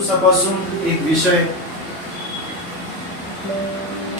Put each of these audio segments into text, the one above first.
दिवसापासून एक विषय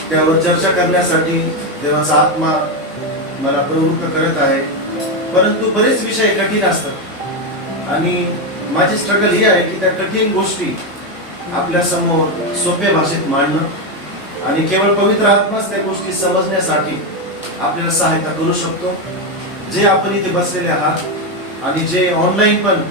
त्यावर चर्चा करण्यासाठी देवाचा आत्मा मला प्रवृत्त करत आहे, परंतु बरेच विषय कठीण असतात आणि माझी स्ट्रगल ही आहे की त्या कठीण गोष्टी आपल्या समोर सोप्या भाषेत मांडणं आणि केवळ पवित्र आत्माच त्या गोष्टी समजण्यासाठी आपल्याला सहायता करू शकतो. जे आपण इथे बसलेले आहात आणि जे ऑनलाईन पण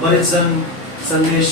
बरेच जण संदेश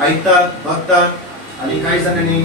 ऐकतात, बघतात आणि काही जणांनी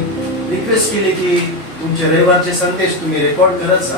रिक्वेस्ट केली की तुमचे रविवारचे संदेश तुम्ही रेकॉर्ड करत जा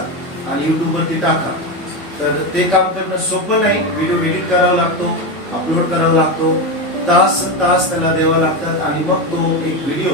आणि YouTube वरती टाका. तर ते काम करणं सोपं नाही. व्हिडिओ एडिट करावा लागतो, अपलोड करावा लागतो, तास त्याला द्यावा लागतात आणि मग तो एक व्हिडिओ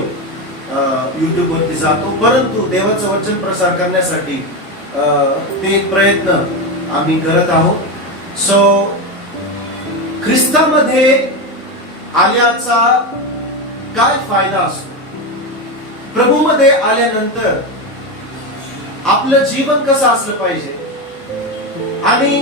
YouTube वरती जातो. परंतु देवाचं वचन प्रसार करण्यासाठी ते एक प्रयत्न आम्ही करत आहोत. सो ख्रिस्तामध्ये आल्याचा काय फायदा असतो? प्रभूमध्ये आल्यानंतर आपलं जीवन कसं असलं पाहिजे आणि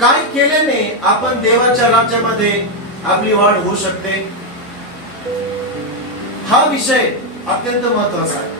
काय केल्याने आपण देवाच्या राज्यामध्ये आपली वाढ होऊ शकते, हा विषय अत्यंत महत्वाचा आहे.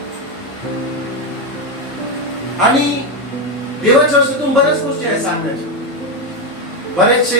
आणि देवाच्या वचनातून बऱ्याच गोष्टी आहेत सांगण्याच्या, बरेचसे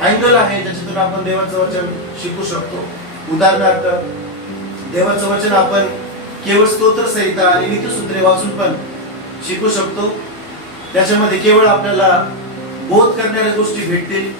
अँगल आहे ज्याच्यातून आपण देवाचं वचन शिकू शकतो. उदाहरणार्थ देवाचं वचन आपण केवळ स्तोत्र संहिता आणि नीतिसूत्रे वाचून पण शिकू शकतो. त्याच्यामध्ये केवळ आपल्याला बोध करणाऱ्या गोष्टी भेटतील,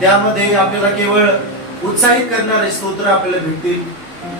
त्यामध्ये आपल्याला केवळ उत्साहित करणारे स्तोत्र आपल्याला भेटतील,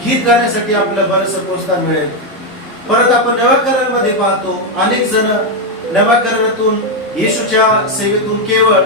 गीत गाण्यासाठी आपल्याला बरंचसं प्रोत्साहन मिळेल. परत आपण नव्या करारामध्ये पाहतो अनेक जण नव्या करारातून येशूच्या सेवेतून केवळ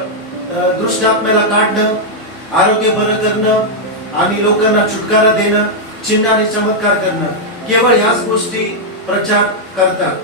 दुष्ट आत्म्याला काढणं, आरोग्य बरं करणं आणि लोकांना छुटकारा देणं, चिन्ह आणि चमत्कार करणं, केवळ ह्याच गोष्टी प्रचार करतात.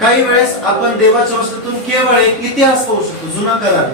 काही वेळेस आपण देवाच्या वचनातून केवळ एक इतिहास पाहू शकतो, जुना करार.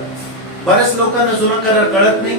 बऱ्याच लोकांना जुना करार कळत नाही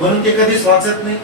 म्हणून ते कधीच वाचत नाही.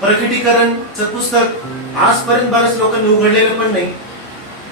प्रकटीकरणचं पुस्तक आजपर्यंत बऱ्याच लोकांनी उघडलेलं पण नाही,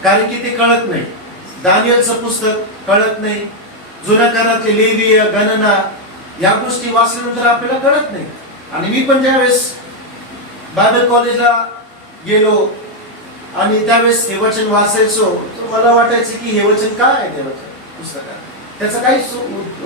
कारण की ते कळत नाही. दानियलचं पुस्तक कळत नाही. जुन्या करारातले लेवीय, गणना या गोष्टी वाचल्यानंतर आपल्याला कळत नाही. आणि मी पण ज्यावेळेस बायबल कॉलेजला गेलो आणि त्यावेळेस हे वचन वाचायचो, तर मला वाटायचं की हे वचन काय आहे देवाच्या पुस्तकात, त्याचा काहीच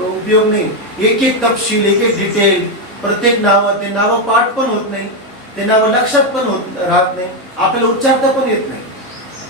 उपयोग नाही. एक एक तपशील, एक एक डिटेल, प्रत्येक नाव, ते नाव पाठ पण होत नाही, ते नाव लक्षात पण राहत नाही, आपल्याला उच्चारता पण येत नाही,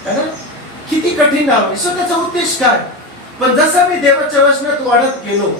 है ना? किती कठीण नाव आहे. सो त्याचा उद्देश काय? पण जसं मी देवाच्या वचनात वाढत गेलो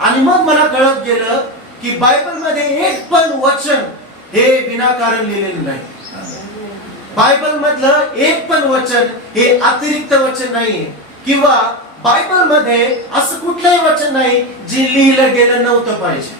आणि मग मला कळत गेलं की बायबल मध्ये एक पण वचन हे विनाकारण लिहिलेलं नाही. बायबल मधलं एक पण वचन हे अतिरिक्त वचन नाही, किंवा बायबल मध्ये असं कुठलंही वचन नाही जे लिहिलं गेलं नव्हतं पाहिजे.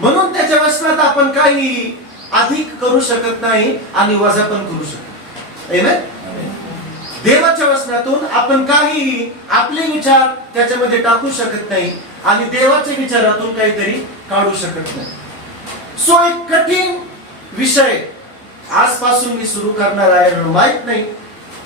म्हणून त्याच्या वचनात आपण काही अधिक करू शकत नाही आणि वजा पण करू शकत नाही. देवाच्या वचनातून आपण काही आपले विचार त्याच्यामध्ये टाकू शकत नाही आणि देवाच्या विचारातून काहीतरी काढू शकत नाही. सो एक कठीण विषय आजपासून मी सुरू करणार आहे. माहित नाही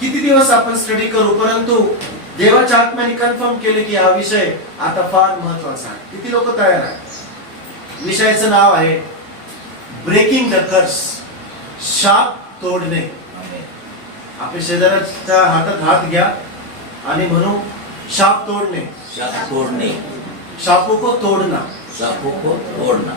किती दिवस आपण स्टडी करू, परंतु देवाच्या आत्म्याने कन्फर्म केले की हा विषय आता फार महत्वाचा आहे. किती लोक तयार आहेत? विषयाचं नाव आहे ब्रेकिंग द कर्स, शाप तोडणे. आपल्या शेजाऱ्याच्या हातात हात घ्या आणि म्हणू शाप तोड़ने, शाप तोड़ने, शापों को तोड़ना, शापों को तोड़ना.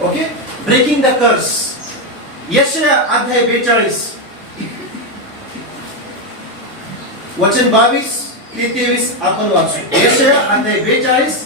ओके. ब्रेकिंग द कर्स. यशाया अध्याय 42 वचन 22 ते 23 आपण वाचू. यशाया अध्याय 42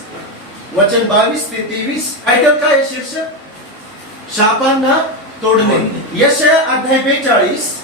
वचन 22 ते 23. टायटल काय आहे? शीर्षक शापांना तोडणे. यशाया अध्याय 42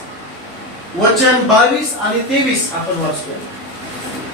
वचन 22 आणि 23 आपण वाचतोय.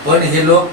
पण हे लोक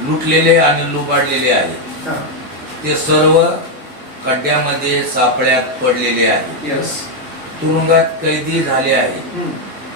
लुटलेले आणि लुबाडलेले आहेत, ते सर्व खड्ड्यामध्ये सापळ्यात पडलेले आहेत. यस. तुरुंगात कैदी झाले आहेत,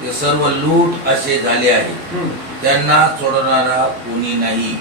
ते सर्व लूट असे झाले आहेत. त्यांना सोडणारा कोणी नाही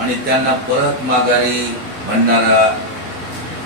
आणि त्यांना परत माघारी म्हणणारा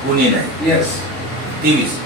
कोणी नाही. यस. 23.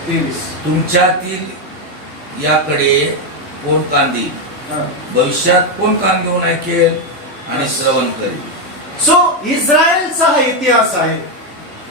तुमच्यातील याकडे कोण कान देईल? भविष्यात कोण कान घेऊन ऐकेल आणि श्रवण करेल? सो इस्रायलचा हा इतिहास आहे.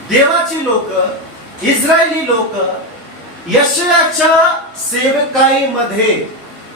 देवाची लोक, इस्रायली लोक यशयाच्या सेवकाईमध्ये,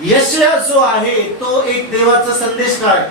यशया जो आहे तो एक देवाचा संदेश काय,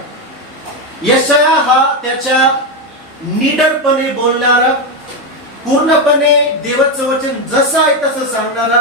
यशया हा त्याच्या निडरपणे बोलणारा, पूर्णपणे देवाचं वचन जसं आहे तसं सांगणारा.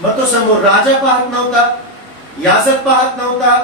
मग तो समोर राजा पाहत नव्हता, याजक पाहत नव्हता,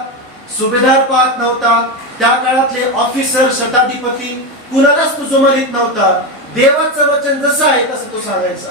सुभेदार पाहत नव्हता, त्या काळातले ऑफिसर, शताधिपती कुणालाच तो जुमानीत नव्हता. देवाचं वचन जसं आहे तसं तो सांगायचा.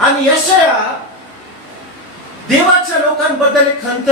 आणि यशया देवाच्या लोकांबद्दल एक खंत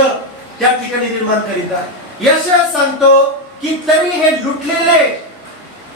त्या ठिकाणी निर्माण करीत आहे. यशया सांगतो की तरी हे लुटलेले,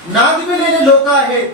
नादविलेले लोक आहेत,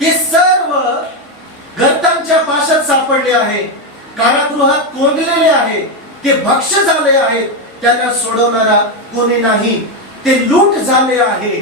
ते सर्व गर्तांच्या पाशात सापडले आहेत, कारागृहात कोंडलेले आहेत, ते भक्ष्य झाले आहेत, त्यांना सोडवणारा कोणी नाही, ते लूट झाले आहे.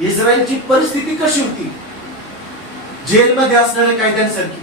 इस्रायलची परिस्थिती कशी होती? जेलमध्ये असणाऱ्या कैद्यांसारखी,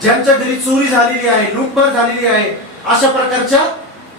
ज्यांच्या घरी चोरी झालेली आहे, लूटमार झालेली आहे, अशा प्रकारच्या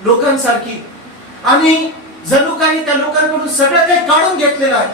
लोकांसारखी. आणि जणू काही त्या लोकांकडून सगळं काही काढून घेतलेलं आहे,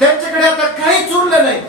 त्यांच्याकडे आता काहीच उरलं नाही,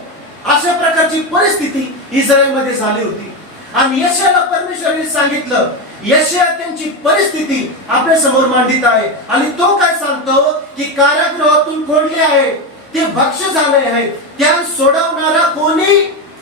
अशा प्रकारची परिस्थिती इस्रायलमध्ये झाली होती. आणि यशाला परमेश्वराने सांगितलं, यशया त्यांची परिस्थिती आपल्या समोर मांडित आहे. आणि तो काय सांगतो की कारागृहातून कोंडले आहे, ते भक्ष्य झाले आहे, त्या सोडवणारा कोणी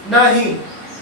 नाही,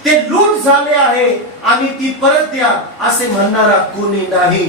ते लूट झाले आहे आणि ती परत द्या असे म्हणणारा कोणी नाही.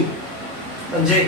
म्हणजे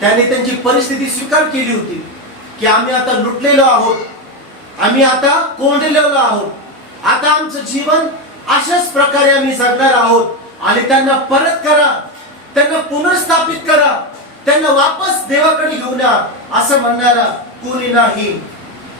त्यांनी त्यांची परिस्थिती स्वीकार केली होती की आम्ही आता लुटलेलो आहोत, आम्ही आता कोंडलेलो आहोत, आता आमचं जीवन अशाच प्रकारे आम्ही जगणार आहोत. आणि त्यांना परत करा, त्यांना पुनर्स्थापित करा, त्यांना वापस देवाकडे घेऊन या असं म्हणणारा कोणी नाही.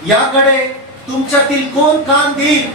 याकडे तुमच्यातील कोण कान देईल,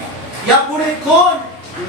यापुढे कोण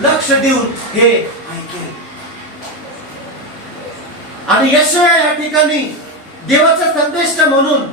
लक्ष देऊन हे ऐकेल. आणि यशया या ठिकाणी देवाचा संदेश म्हणून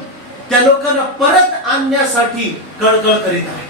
त्या लोकांना परत आणण्यासाठी कळकळ करीत आहे.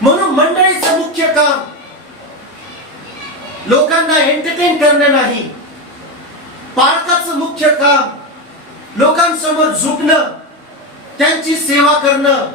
म्हणून मंडळीचं मुख्य काम लोकांना एंटरटेन करणे नाही, पालकाचं मुख्य काम लोकांसमोर झुकणं, त्यांची सेवा करणं,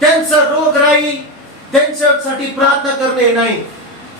त्यांचं रोगराई, त्यांच्यासाठी प्रार्थना करणे नाही.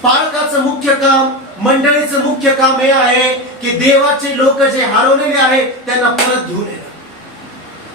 पालकाचं मुख्य काम, मंडळीचं मुख्य काम हे आहे की देवाचे लोक जे हरवलेले आहेत त्यांना परत घेऊन येणं.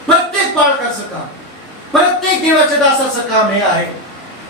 प्रत्येक पालकाचं काम, प्रत्येक देवाच्या दासाचं काम हे आहे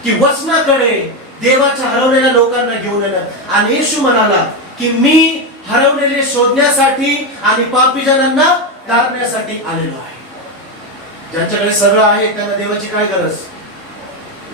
की वचनाकडे देवाच्या हरवलेल्या लोकांना घेऊन येणं. आणि येशू म्हणाला की मी हरवलेले शोधण्यासाठी आणि पापी जनांना तारण्यासाठी आलेलो आहे. ज्यांच्याकडे सगळं आहे त्यांना देवाची काय गरज?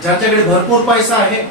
ज्यांच्याकडे भरपूर पैसा आहे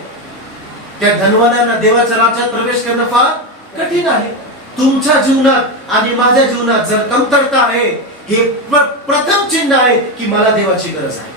त्या धनवानांना देवाच्या राज्यात प्रवेश करणं फार कठीण आहे. तुमच्या जीवनात आणि माझ्या जीवनात जर कमतरता आहे, हे प्रथम चिन्ह आहे की मला देवाची गरज आहे.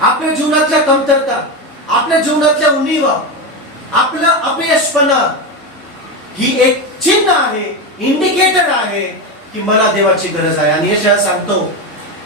आपल्या जीवनातल्या कमतरता, आपल्या जीवनातल्या उणीवा, आपलं अपयशपणा ही एक चिन्ह आहे, इंडिकेटर आहे की मला देवाची गरज आहे. आणि यशया सांगतो,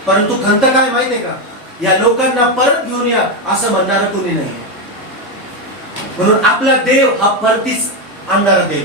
परंतु खंत काय माहितीये का, या लोकांना परत घेऊन या असं म्हणणारं कोणी नाही. म्हणून आपला देव हा परतीच आणणारा देव.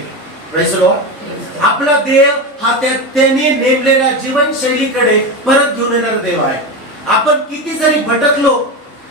Praise the Lord. आपला देव हा त्याने नेमलेल्या जीवनशैलीकडे परत घेऊन येणारा देव आहे. आपण किती जरी भटकलो,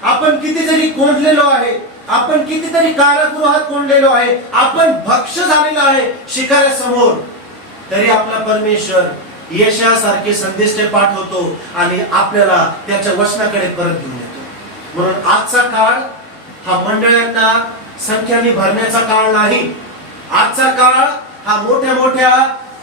आपण किती जरी कोंडलेलो आहे, आपण कितीतरी कारागृहात कोंडलेलो आहे, आपण भक्ष्य झालेलो आहे शिकाऱ्यासमोर, तरी आपला परमेश्वर यशासारखे संदेश पाठवतो आणि आपल्याला त्याच्या वचनाकडे परत घेऊन येतो. म्हणून आजचा काळ हा मंडळांना संख्याने भरण्याचा काळ नाही. आजचा काळ हा मोठ्या मोठ्या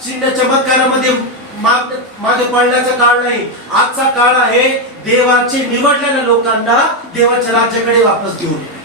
चिन्ह चमत्कारामध्ये मागे पडण्याचा काळ नाही. आजचा काळ आहे देवाचे निवडलेल्या लोकांना देवाच्या राज्याकडे वापस घेऊन येणे.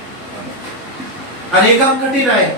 आणि हे काम कठीण आहे.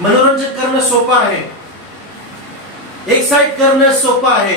मनोरंजन करणं सोपं आहे, एक्साइट करणं सोपं आहे,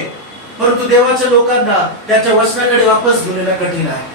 परंतु देवाच्या लोकांना त्याच्या वचनाकडे वापस घेऊन येणं कठीण आहे.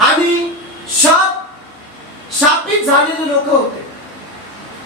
आणि शापित झालेले लोक होते,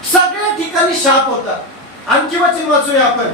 सगळ्या ठिकाणी शाप होता. आणखी वचन वाचूया आपण,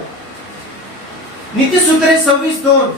नीतिसूत्रे 26:2.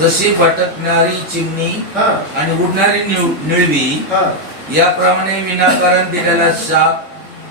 जशी भटकणारी चिमणी आणि उडणारी निळवी याप्रमाणे विनाकारण दिलेला शाप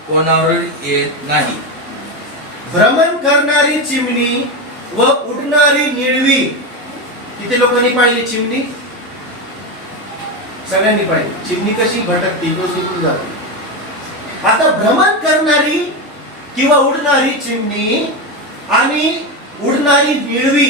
कोणावर येत नाही. भ्रमण करणारी चिमणी व उडणारी निळवी. किती लोकांनी पाहिली चिमणी? सगळ्यांनी पाहिजे चिमणी कशी भटकते इकडून जाते. आता भ्रमण करणारी किंवा उडणारी चिमणी आणि उडणारी निळवी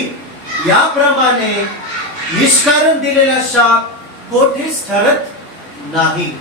याप्रमाणे निष्कारण दिलेला शाप कोठेच ठरत नाही.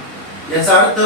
याचा अर्थ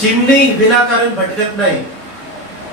चिमणी विनाकारण भटकत नाही,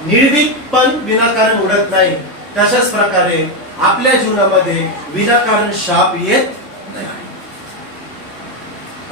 निळवी पण विनाकारण उडत नाही. तशाच प्रकारे आपल्या जीवनामध्ये विनाकारण शाप येत नाही.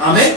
आमेन.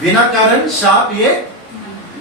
विनाकारण शाप येत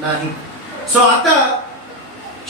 नाही. सो आता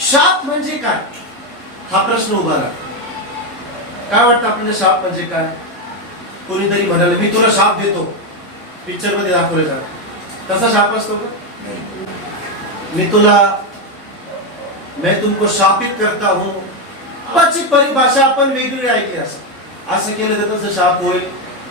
शाप म्हणजे काय हा प्रश्न उभा राहतो. काय वाटतं आपल्याला शाप म्हणजे काय? कोणीतरी म्हणाले मी तुला शाप देतो, पिक्चर मध्ये दाखवले जात तसा शाप असतो का? मैं तुमको शापित करता हूं, शापाची परिभाषा आपण वेगळी ऐकली. असं केलं तर तसं शाप होईल,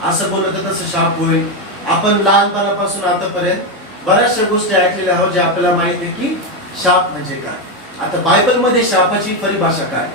असं बोललं तर तसं शाप होईल. आपण लहानपणापासून आतापर्यंत बऱ्याचशा गोष्टी ऐकलेल्या आहोत जे आपल्याला माहित आहे की शाप म्हणजे काय. आता बायबल मध्ये शापाची परिभाषा काय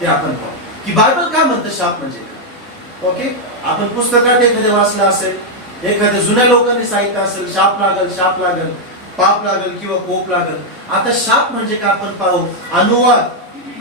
ते आपण पाहू की बायबल काय म्हणतं शाप म्हणजे काय. ओके, आपण पुस्तकात एखादे वाचलं असेल, एखाद्या जुन्या लोकांनी सांगितलं असेल शाप लागल, पाप लागल किंवा कोप लागल. आता शाप म्हणजे काय आपण पाहू. अनुवाद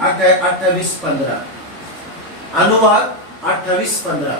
28:15. अनुवाद 28:15.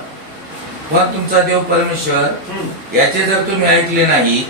पण तुमचा देव परमेश्वर याचे जर तुम्ही ऐकले नाही,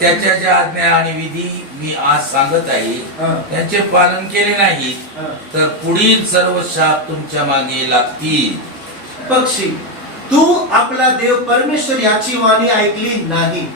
त्याच्या ज्या आज्ञा आणि विधी मी आज सांगत आहे त्यांचे पालन केले नाही तर पुढील सर्व शाप तुमच्या मागे लागतील. पक्षी, तू आपला देव परमेश्वर याची वाणी ऐकली नाही.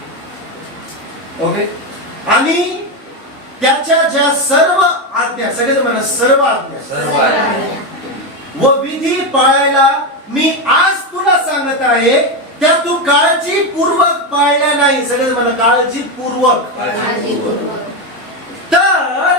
ओके, आणि त्याच्या ज्या सर्व आज्ञा, सगळे म्हणा सर्व आज्ञा व विधी पाळायला मी आज तुला सांगत आहे त्या तू काळजीपूर्वक पाळल्या नाही. सगळे म्हणा काळजीपूर्वक. तर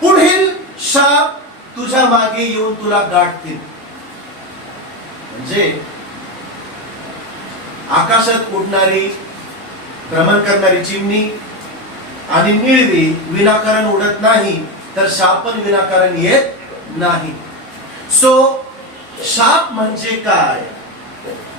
पुढील शाप तुझ्या मागे येऊन तुला गाठतील. म्हणजे आकाशात उडणारी भ्रमण करणारी चिमणी आणि निळवी विनाकारण उडत नाही, तर शाप पण विनाकारण येत नाही. सो शाप म्हणजे काय?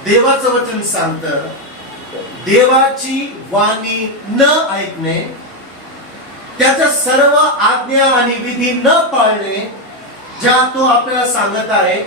देवाचं वचन सांगतं देवाची वाणी न ऐकणे, त्याच्या सर्व आज्ञा आणि विधी न पाळणे, ज्या तो आपल्याला सांगत आहे,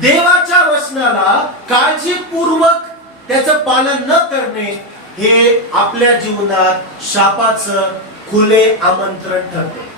देवाच्या वचनाला काळजीपूर्वक त्याचं पालन न करणे, हे आपल्या जीवनात शापाचं खुले आमंत्रण ठरते.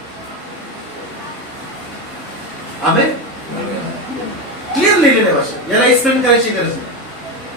आमेन. क्लिअर लिहिलेलं भाषा, याला एक्सप्लेन करायची गरज नाही.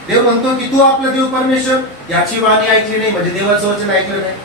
देव म्हणतो की तू आपला देव परमेश्वर याची वाणी ऐकली नाही, म्हणजे देवाचं वचन ऐकलं नाही.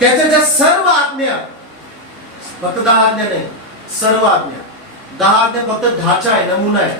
त्याच्या ज्या सर्व आज्ञा, फक्त 10 आज्ञा नाही, सर्व आज्ञा. 10 आज्ञा फक्त ढाचा आहे, नमुना आहे.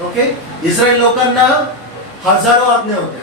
ओके, इस्रायल लोकांना हजारो आज्ञा होत्या.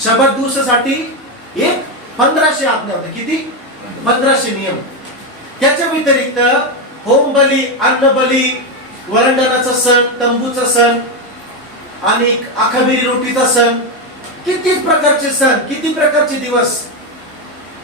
शबत दिवसासाठी 1500 आज्ञा होत्या. किती? 1500 नियम. त्याच्या व्यतिरिक्त होम बली, अन्न बली, वरंडणाचा सण, तंबूचा सण आणि आखाबिरी रोटीचा सण, किती प्रकारचे सण, किती प्रकारचे दिवस,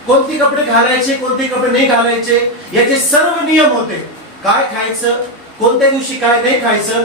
कोणते कपडे घालायचे, कोणते कपडे नाही घालायचे, याचे सर्व नियम होते. काय खायचं, कोणत्या दिवशी काय नाही खायचं,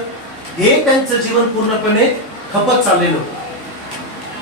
हे त्यांचं जीवन पूर्णपणे खपत चाललेलं होतं.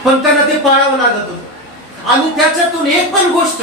पण त्यांना ते पाळावं लागत होतं. आणि त्याच्यातून एक पण गोष्ट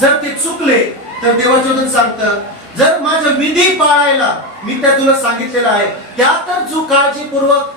जर ते चुकले तर देवाचं वचन सांगतं जर माझं विधी पाळायला मी त्या तुला सांगितलेलं आहे त्या तर तू काळजीपूर्वक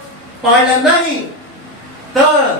पाळल्या नाही, तर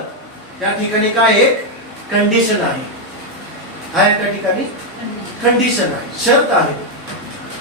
त्या ठिकाणी काय एक कंडिशन आहे. काय त्या ठिकाणी कंडिशन आहे, शर्त आहे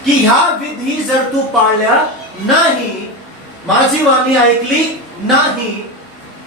की ह्या विधी जर तू पाळल्या नाही, माझी वाणी ऐकली नाही,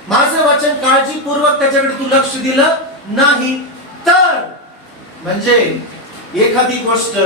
माझं वचन काळजीपूर्वक त्याच्याकडे तू लक्ष दिलं नाही, तर म्हणजे एखादी गोष्ट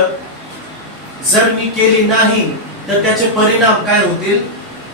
जर मी केली नाही तर त्याचे परिणाम काय होतील,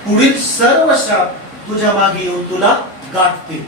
पुढील सर्व शाप तुझ्या मागे येऊन तुला गाठतील.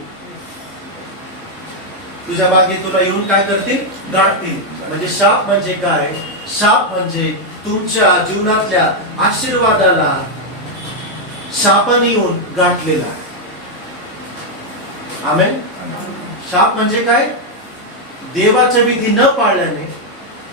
तुझ्या मागे तुला येऊन काय करतील, गाठतील. म्हणजे शाप म्हणजे काय? शाप म्हणजे तुमच्या जीवनातल्या आशीर्वादाला शापाने येऊन गाठलेला. आमेन. शाप म्हणजे काय? देवाच्या विधी न पाळल्याने.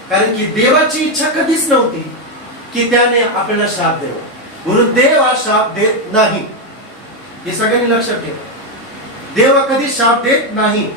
कारण की देवाची इच्छा कधीच नव्हती की त्याने आपल्याला शाप द्यावा, म्हणून देव हा शाप देत नाही. हे सगळ्यांनी लक्षात ठेवा. देव कधी शाप देत नाही.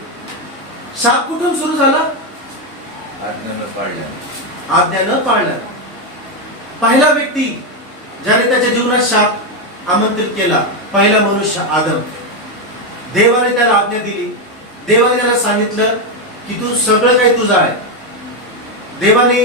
शाप कुठून सुरू झाला? आज्ञा पाळल्या. आज्ञा न पाळल्या. पहिला व्यक्ती ज्याने त्याच्या जीवनात शाप आमंत्रित केला, पहिला मनुष्य आदम. देवाने त्याला आज्ञा दिली. देवाने त्याला सांगितलं की तू सगळं काही तुझं आहे. देवाने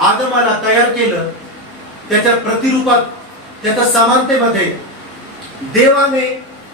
आदमाला तयार केलं त्याच्या प्रतिरूपात, त्याच्या समानतेमध्ये. देवाने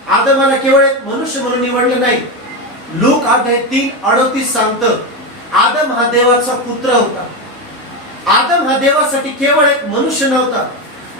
आदमाला केवळ एक मनुष्य म्हणून निवडलं नाही. लूक अध्याय 3:38 सांगतं, आदम हा देवाचा पुत्र होता. आदम हा देवासाठी केवळ एक मनुष्य नव्हता.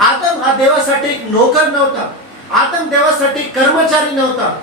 आदम हा देवासाठी एक नोकर नव्हता. आदम देवासाठी कर्मचारी नव्हता.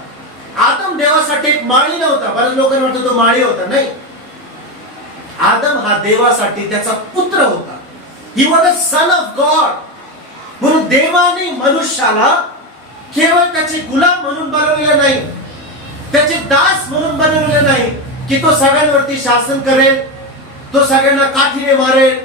आदम देवासाठी एक माळी नव्हता. बऱ्याच लोकांना वाटतं तो माळी होता. नाही, आदम हा देवासाठी त्याचा पुत्र होता. He was a son of God. म्हणून देवाने मनुष्याला केवळ त्याचे गुलाम म्हणून बनवलेलं नाही, त्याचे दास म्हणून बनवलेलं नाही की तो सगळ्यांवरती शासन करेल, तो सगळ्यांना काठीने मारेल,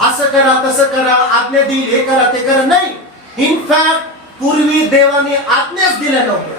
असं करा तसं करा, आज्ञा देईल, हे करा ते करा. नाही, इनफॅक्ट पूर्वी देवाने आज्ञाच दिल्या नव्हत्या.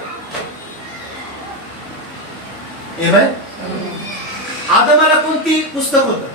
आदमाला कोणती पुस्तक होतं?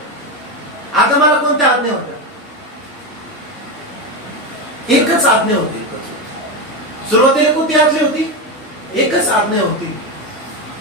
आदमाला कोणत्या आज्ञा होत्या? एकच आज्ञा होती. सुरुवातीला कोणती आज्ञा होती? एकच आज्ञा होती.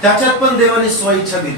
त्याच्यात पण देवाने स्वइच्छा दिली.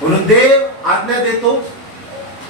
म्हणून देव आज्ञा देतो,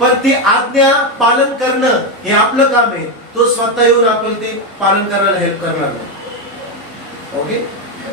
पण ती आज्ञा पालन करणं हे आपलं काम आहे. तो स्वतः येऊन आपल्याला ते पालन करायला हेल्प करणार नाही. ओके.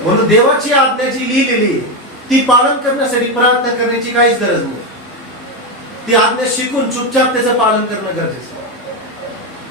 म्हणून देवाची आज्ञा जी लिहिलेली ती पालन करण्यासाठी प्रयत्न करण्याची काहीच गरज नाही. ती आज्ञा शिकून चुपचाप त्याचं पालन करणं गरजेचं.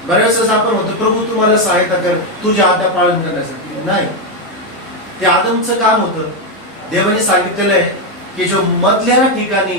बऱ्याच वेळेस आपण होतो, प्रभू तुम्हाला सहायता कर तुझ्या आज्ञा पालन करण्यासाठी. नाही, ते आदमचं काम होतं. देवाने सांगितलेलं आहे की जो मधल्या ठिकाणी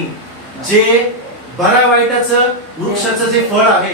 जे बऱ्या वाईटाचं वृक्षाचं जे फळ आहे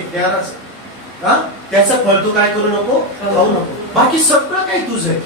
त्याचं फळ तू काय करू नको, खाऊ नको. बाकी सगळं काही तुझं आहे.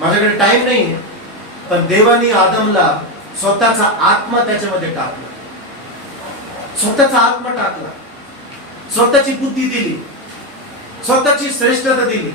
माझ्याकडे टाइम नाहीये, पण देवाने आदमला स्वतःचा आत्मा त्याच्यामध्ये टाकला. स्वतःचा आत्मा टाकला, स्वतःची बुद्धी दिली, स्वतःची श्रेष्ठता दिली,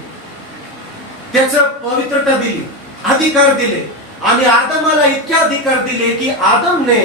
त्याचं पवित्रता दिली, अधिकार दिले. आणि आदमाला इतके अधिकार दिले की आदमने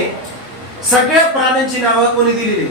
सगळ्या प्राण्यांची नावं कोणी दिलेली?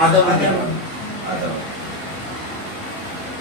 आदमने.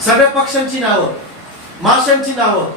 सगळ्या पक्ष्यांची नावं, माशांची नावं,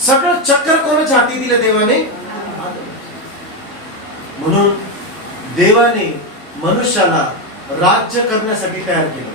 सगळं चक्र कोणाच्या हाती दिलं? देवाने. म्हणून देवाने मनुष्याला राज्य करण्यासाठी तयार केलं.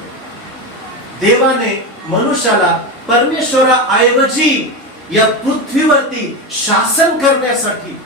देवाने मनुष्याला परमेश्वराऐवजी या पृथ्वीवरती शासन करण्यासाठी,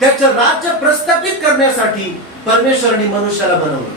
त्याचं राज्य प्रस्थापित करण्यासाठी परमेश्वराने मनुष्याला बनवलं.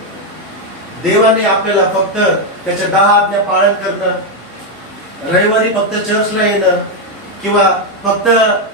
देवाने आपल्याला फक्त त्याच्या 10 आज्ञा पालन करणं, रविवारी फक्त चर्चला येणं किंवा फक्त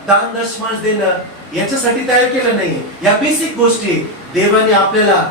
दान दशमांश देणं याच्यासाठी तयार केलं नाहीये. या बेसिक गोष्टी देवाने आपल्याला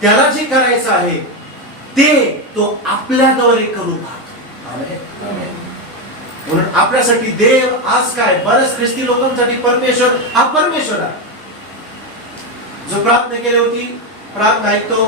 त्याला जे करायचं आहे ते तो आपल्याद्वारे करू पाहतो. म्हणून आपल्यासाठी देव आज काय, बऱ्याच ख्रिस्ती लोकांसाठी परमेश्वर हा परमेश्वर आहे जो प्रार्थना केली होती, प्रार्थना ऐकतो,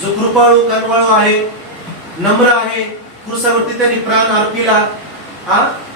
जो कृपाळू कनवाळू आहे, नम्र आहे, क्रूसावरती त्यांनी प्राण अर्पिला,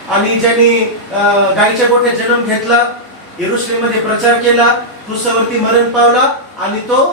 आणि ज्यांनी गायीच्या गोठ्यात जन्म घेतला, यरूशलेममध्ये प्रचार केला, क्रूसावरती मरण पावला आणि तो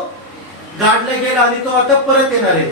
गाडला गेला आणि तो आता परत येणार आहे.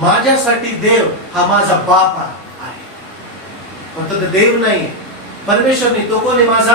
माझ्यासाठी देव हा माझा बाप आहे. फक्त तो देव नाही, परमेश्वर नाही, तो कोण आहे? माझा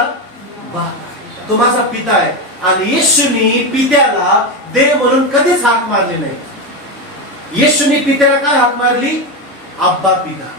बाप, तो माझा पिता आहे. आणि येशूनी पित्याला देव म्हणून कधीच हाक मारली नाही. येशूनी पित्याला काय हाक मारली? अब्बा पिता.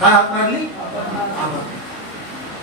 काय हाक मारली? अब्बा.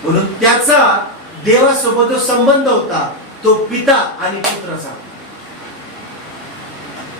म्हणून त्याचा देवासोबत जो संबंध होता तो पिता आणि पुत्राचा.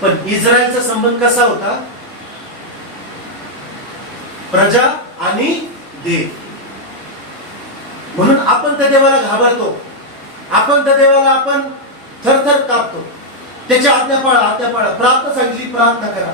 पण इस्रायलचा संबंध कसा होता? प्रजा आणि देव. म्हणून आपण त्या देवाला घाबरतो, आपण त्या देवाला आपण थरथर कापतो. त्याच्या आज्ञा पाळा, आज्ञा पाळा, प्रार्थना सांगितली प्रार्थना करा.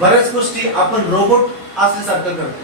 बऱ्याच गोष्टी आपण रोबोट असल्यासारखं करतो.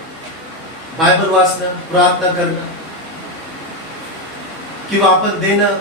बायबल वाचणं, प्रार्थना करणं किंवा आपण देणं,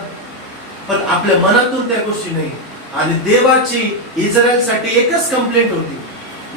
पण आपल्या मनातून त्या गोष्टी नाही. आणि देवाची इस्रायलसाठी एकच कंप्लेंट होती.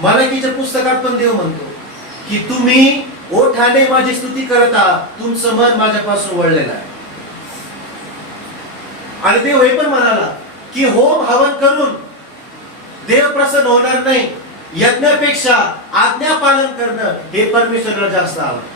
मलाकीच्या पुस्तकात पण देव म्हणतो की तुम्ही ओठाने माझी स्तुती करता तुमचं मन माझ्यापासून वळलेलं आहे. आणि देव हे पण म्हणाला की होम हवन करून देव प्रसन्न होणार नाही, यज्ञापेक्षा आज्ञा पालन करणं हे परमेश्वराला जास्त आवडतं.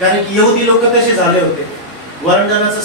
कारण की यहुदी लोक तसे झाले होते. वरंडाचा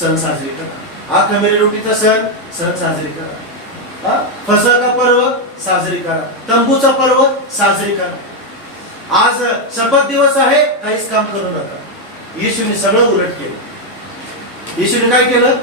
सण साजरी करा, खमीर रोटीचा सण साजरी करा, फसह पर्व साजरी करा, तंबूचा पर्व साजरी करा. आज शपथ दिवस आहे, काहीच काम करू नका. येशूने सगळं उलट केलं. येशूने काय केलं?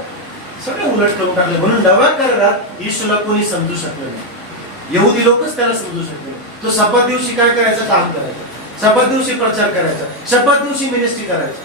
सगळं उलट करून टाकलं. म्हणून नव्या करारात येशूला कोणी समजू शकलं नाही. यहुदी लोकच त्याला समजू शकले. तो शपथ दिवशी काय करायचं? काम करायचं. शपथ दिवशी प्रचार करायचा, शपथ दिवशी मिनिस्ट्री करायचा.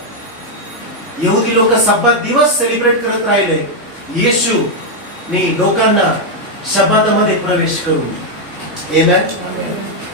यहुदी लोक शपथ दिवस सेलिब्रेट करत राहिले. येशूने लोकांना शपथामध्ये प्रवेश करून. आमेन.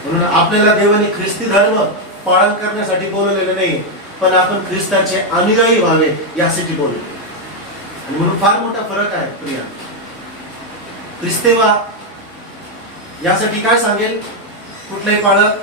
म्हणून आपल्याला देवाने ख्रिस्ती धर्म पालन करण्यासाठी बोलवलेलं नाही, पण आपण ख्रिस्ताचे अनुयायी व्हावे यासाठी बोलवले. आणि म्हणून फार मोठा फरक आहे प्रिया. ख्रिस्तेवा यासाठी काय सांगेल? कुठलाही पाळक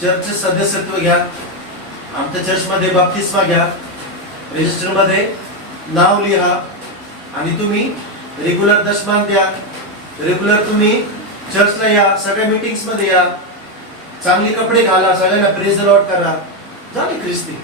चर्चचे सदस्यत्व घ्या, आमच्या चर्चमध्ये बाप्तिस्मा घ्या, रजिस्टर मध्ये नाव लिहा, आणि तुम्ही रेग्युलर दशमान द्या, रेग्युलर तुम्ही चर्चला या, सगळ्या मीटिंग्स मध्ये या, चांगले कपडे घाला, सगळ्यांना प्रेज द लॉर्ड करा, झाले ख्रिस्ती.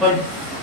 पण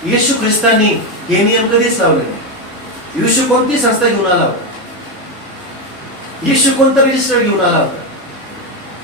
येशू ख्रिस्तानी हे नियम कधीच लावले नाही. येशू कोणती संस्था घेऊन आला होता? येशू कोणतं रजिस्टर घेऊन आला होता?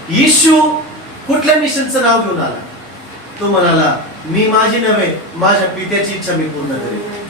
येशू कुठल्या मिशनचं नाव घेऊन आला? तो म्हणाला, मी माझी नव्हे, माझ्या पित्याची इच्छा मी पूर्ण करेन.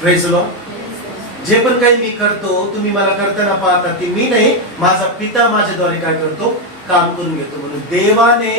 Praise the Lord. जे पण काही मी करतो, तुम्ही मला करताना पाहता, की मी नाही, माझा पिता माझ्याद्वारे काय करतो? काम करून घेतो. म्हणून देवाने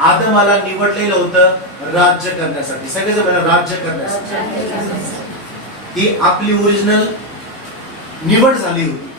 आदमाला निवडलेलं होतं राज्य करण्यासाठी. सगळेजण म्हणा, राज्य करण्यासाठी. ही आपली ओरिजिनल निवड झाली होती.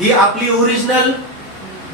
ही आपली ओरिजिनल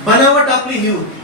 बनावट आपली ही होती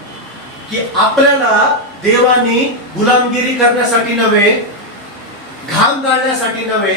की आपल्याला देवाने गुलामगिरी करण्यासाठी नव्हे, घाम गाळण्यासाठी नव्हे,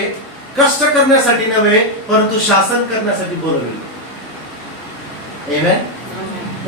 कष्ट करण्यासाठी नव्हे, परंतु शासन करण्यासाठी बोलवले. आमेन.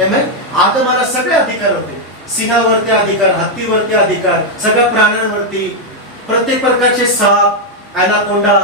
आमेन. आदमाला सगळे अधिकार होते. सिंहावरती अधिकार, हत्तीवरती अधिकार, सगळ्या प्राण्यांवरती, प्रत्येक प्रकारचे साप, ॲनाकोंडा,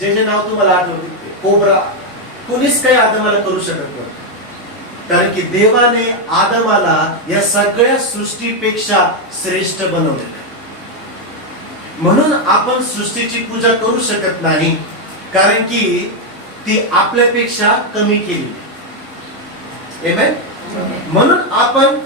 जे नाव तुम्हाला आठवते, कोब्रा, कोणीच काही आदमाला करू शकत नव्हतं. कारण की देवाने आदमाला या सगळ्या सृष्टीपेक्षा श्रेष्ठ बनवलेलं आहे. म्हणून आपण सृष्टीची पूजा करू शकत नाही, कारण की ती आपल्यापेक्षा कमी केली. आमेन. म्हणून आपण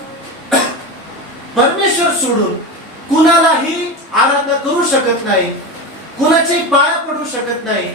परमेश्वर सोडून कुणालाही आराधना करू शकत नाही, कुणाचे पाया पडू शकत नाही,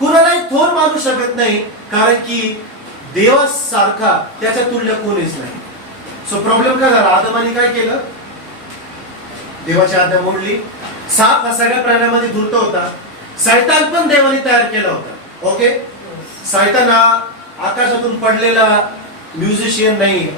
कुणालाही थोर मानू शकत नाही, कारण की देवासारखा त्याच्या तुल्य कोणीच नाही. सो प्रॉब्लेम काय झाला? आदमाने काय केलं? देवाची आज्ञा मोडली. साप हा सगळ्या प्राण्यामध्ये धूर्त होता. शैतान पण देवाने तयार केला होता. ओके. शैतान हा आकाशातून पडलेला म्युझिशियन नाही.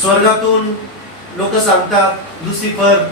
स्वर्गातून लोक सांगतात लुसिफर.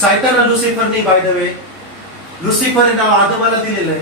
शैतान हा लुसिफर नाही, बाय द वे. लुसिफर हे नाव आदमाला दिलेलं आहे.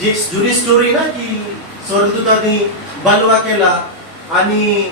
जी एक जुनी स्टोरी ना, की स्वर्गदूतांनी बलवा केला आणि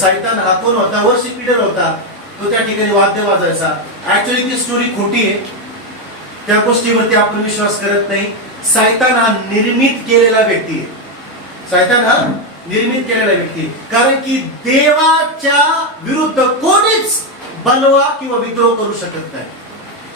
शैतान हा कोण होता? वर्शिप लीडर होता. तो त्या ठिकाणी वाद्य वाजायचा. ऍक्च्युअली ती स्टोरी खोटी आहे. त्या गोष्टीवरती आपण विश्वास करत नाही. शैतान हा निर्मित केलेला व्यक्ती आहे. शैतान हा निर्मित केलेला व्यक्ती, कारण की देवाच्या विरुद्ध कोणीच बलवा किंवा विद्रोह करू शकत नाही.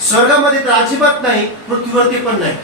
स्वर्गामध्ये तर अजिबात नाही, पृथ्वीवरती पण नाही.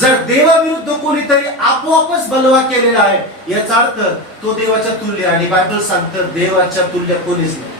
जर देवाविरुद्ध कोणीतरी आपोआपच बलवा केलेला आहे, याचा अर्थ तो देवाच्या तुल्य, आणि बायबल सांगतं देवाच्या तुल्य कोणीच नाही.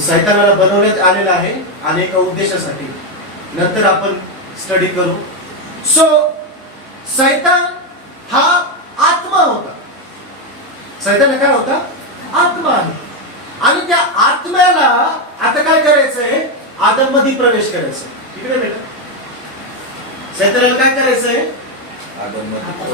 शैतानाला बनवण्यात आलेला आहे अनेक उद्देशासाठी. नंतर आपण स्टडी करू. सो शैतान हा आत्मा होता. शैतान काय होता? आत्मा आहे. आणि त्या आत्म्याला आता काय करायचंय? आदम मध्ये प्रवेश करायचा. तिकडे बेटा, शैतानाला काय करायचंय?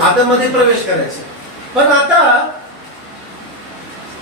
आदम मध्ये प्रवेश करायचा. पण आता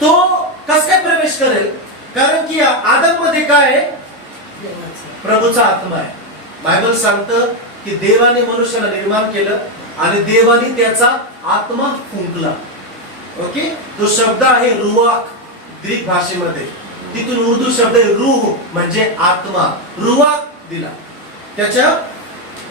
तो कस काय प्रवेश करेल? कारण की आदम मध्ये काय? प्रभूचा आत्मा आहे. बायबल सांगतं की देवाने मनुष्याला निर्माण केलं आणि देवाने त्याचा आत्मा फुंकला. ओके. तो शब्द आहे रुआख ग्रीक भाषेमध्ये. तिथून उर्दू शब्द आहे रूह, म्हणजे आत्मा. रुवा दिला, त्याच्या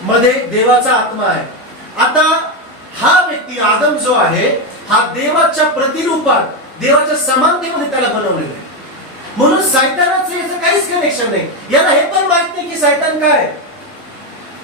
मध्ये देवाचा आत्मा आहे. आता हा व्यक्ती आदम जो आहे, हा देवाच्या प्रतिरूपात, देवाच्या समानतेमध्ये त्याला बनवलेलं आहे. म्हणून सैतानाचं याचं काहीच कनेक्शन नाही. याला हे पण माहित नाही की सैतान काय,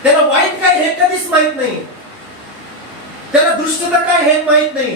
त्याला वाईट काय हे कधीच माहित नाही, त्याला दुष्टता काय हे माहित नाही,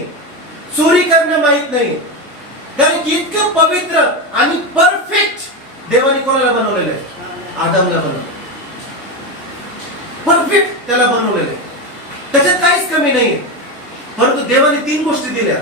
चोरी करणं माहित नाही. कारण की इतकं पवित्र आणि परफेक्ट देवाने कोणाला बनवलेलं आहे? आदमला बनवलं. परफेक्ट त्याला बनवलेलं आहे, त्याच्यात काहीच कमी नाहीये. परंतु देवाने 3 गोष्टी दिल्या.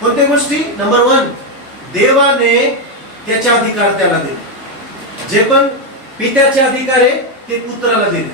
कोणत्या गोष्टी? नंबर 1, देवाने त्याचे अधिकार त्याला दिले. जे पण पित्याचे अधिकार आहे ते पुत्राला दिले.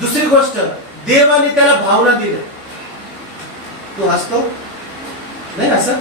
दुसरी गोष्ट, देवाने त्याला भावना दिल्या. तू हसतो नाही, असं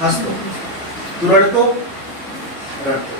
हसतो. तू रडतो, रडतो.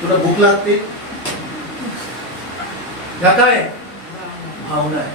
तुला भूक लागते, ह्या काय? भावना आहे.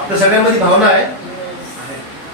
आपल्या सगळ्यांमध्ये भावना आहे.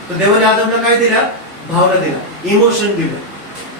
तर देवाने आदमला काय दिला? भावना दिला, इमोशन दिलं.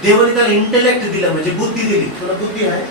देवाने त्याला इंटेलेक्ट दिलं, म्हणजे बुद्धी दिली. तुला बुद्धी आहे?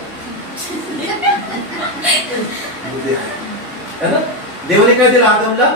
बुद्धी आहे ना? देवाने काय दिलं आदमला?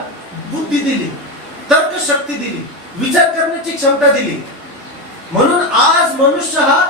बुद्धी दिली, तर्क शक्ती दिली, विचार करण्याची क्षमता दिली. म्हणून आज मनुष्य हा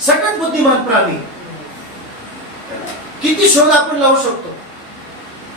सगळ्यात बुद्धिमान प्राणी. किती शोध आपण लावू शकतो,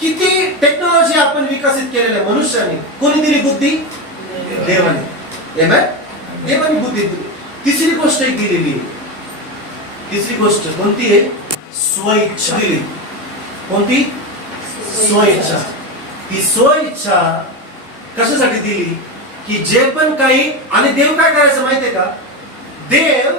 किती टेक्नॉलॉजी आपण विकसित केलेली आहे मनुष्याने. कोणी दिली बुद्धी? देवाने. देवाने बुद्धी दिली. तिसरी गोष्ट एक दिलेली आहे. तिसरी गोष्ट कोणती आहे? स्वइच्छा दिली. कोणती? स्वइच्छा. ती स्वइच्छा कशासाठी दिली? की जे पण काही, आणि देव काय करायचं माहितीये का? देव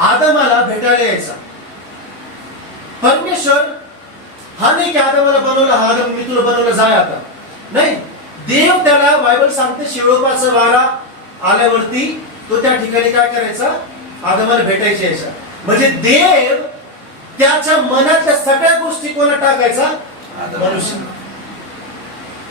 आदमाला भेटायला यायचा. परमेश्वर हा नाही की आदमाला बनवलं, हा आदम मी तुला बनवलं, जाय आता. नाही, देव त्याला, बायबल सांगते, शिळोपाचा वारा आल्यावरती तो त्या ठिकाणी काय करायचा? आदमाला भेटायची यायचा. म्हणजे देव त्याच्या मनातल्या सगळ्या गोष्टी कोणा टाकायचा? मनुष्य.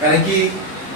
कारण की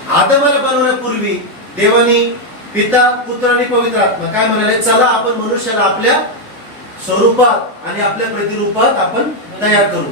आदमाला बनवण्यापूर्वी देवानी पिता, पुत्र आणि पवित्र आत्मा काय म्हणाले? चला आपण मनुष्याला आपल्या स्वरूपात आणि आपल्या प्रतिरूपात आपण तयार करू.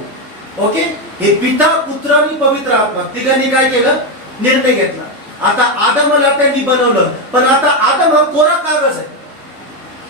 ओके, हे पिता, पुत्र आणि पवित्र आत्मा तिघांनी काय केलं? निर्णय घेतला. आता आदमाला त्यांनी बनवलं, पण आता आदम हा कोरा कागज आहे.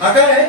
हा काय आहे?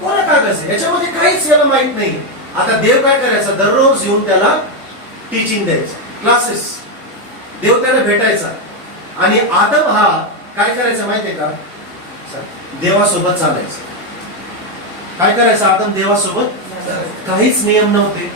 कोरा कागज आहे. याच्यामध्ये काहीच याला माहित नाही. आता देव काय करायचा? दररोज येऊन त्याला टीचिंग द्यायचं, क्लासेस. देव त्याला भेटायचा आणि आदम हा काय करायचा माहितीये का? देवासोबत चालायचं. काय करायचं आदम? देवासोबत. काहीच नियम नव्हते,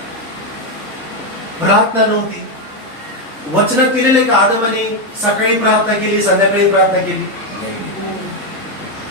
प्रार्थना नव्हती. वचनात दिलेले का आदमाने सकाळी प्रार्थना केली, संध्याकाळी प्रार्थना केली?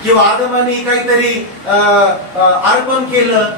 किंवा आदमाने काहीतरी अर्पण केलं,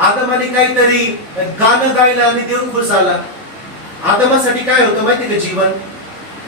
आदमाने काहीतरी गाणं गायलं आणि देव खुश झाला? आदमासाठी काय होतं माहिती का? जीवन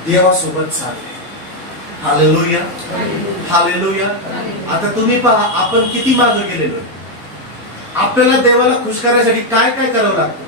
देवासोबत चालले. Hallelujah, hallelujah. आता तुम्ही पहा, आपण किती मागे गेलेलो. आपल्याला देवाला खुश करायसाठी काय काय करावं लागतं?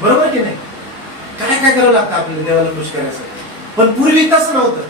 बरोबर की नाही? काय काय करावं लागतं आपल्याला देवाला खुश करण्यासाठी? पण पूर्वी तसं नव्हतं.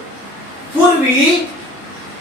पूर्वी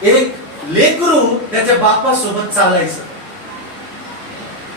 एक लेकरू त्याच्या बापासोबत चालायचं.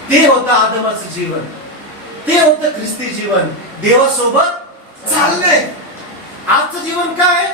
ते होतं आदमाचं जीवन, ते होतं ख्रिस्ती जीवन. देवासोबत चालले. आजचं जीवन काय?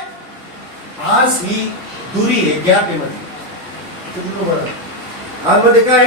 आज ही दुरी आहे, गॅप आहे मध्ये. आज मध्ये काय?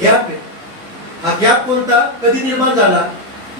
गॅप आहे. हा गॅप कोणता? कधी निर्माण झाला?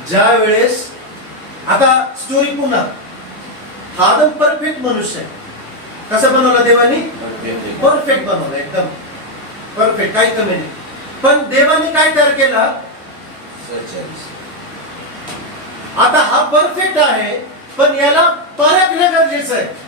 ज्या वेळेस, आता स्टोरी पुन्हा, हा आदम परफेक्ट मनुष्य आहे. कसं बनवला देवानी? परफेक्ट बनवला, एकदम परफेक्ट, काही कमी नाही. पण देवाने काय तयार केला? आता हा परफेक्ट आहे, पण याला परखणं गरजेचं आहे.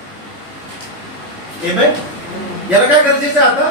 याला काय गरजेचं आहे? आता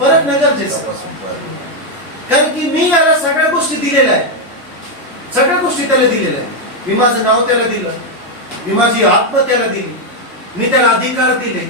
परखणं गरजेचं आहे. कारण की मी याला सगळ्या गोष्टी दिलेल्या आहेत, सगळ्या गोष्टी त्याला दिलेल्या आहेत. मी माझं नाव त्याला दिलं, मी माझी आत्मा त्याला दिली, मी त्याला अधिकार दिले,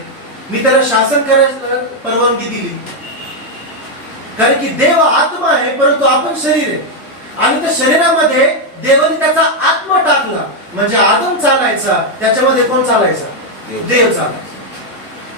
मी त्याला शासन करायला परवानगी दिली. कारण की देव आत्मा आहे, परंतु आपण शरीर आहे. आणि त्या शरीरामध्ये देवाने त्याचा आत्मा टाकला. म्हणजे आदम चालायचा, त्याच्यामध्ये कोण चालायचा? देव चालायचा.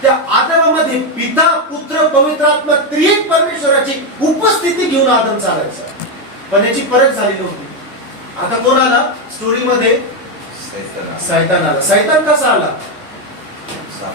त्या आदमामध्ये पिता पुत्र पवित्र आत्मा त्रिएक परमेश्वराची उपस्थिती घेऊन आदम चालायचा, पण याची परत झाली नव्हती. आता कोण आला स्टोरीमध्ये? सैतान आला. सैतान कसा आला?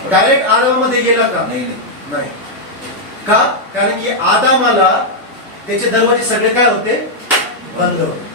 डायरेक्ट आदमामध्ये गेला का? नाही. का? कारण की आदमाला त्याचे दरवाजे सगळे काय होते? बंद होते.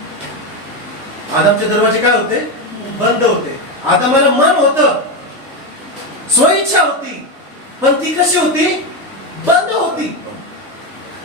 आदमचे दरवाजे काय होते? बंद होते. आदमाला मन होतं, स्वइच्छा होती, पण ती कशी होती? बंद होती.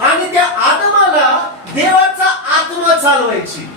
आणि त्या आदमाला देवाचा आत्मा चालवायची,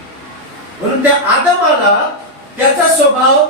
म्हणून त्या आदमाला त्याचा स्वभाव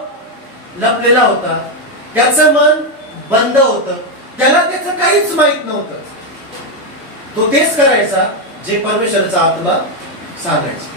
लपलेला होता, त्याचं मन बंद होतं, त्याला त्याचं काहीच माहित नव्हतं. तो तेच करायचा जे परमेश्वराचा आत्मा सांगायचा.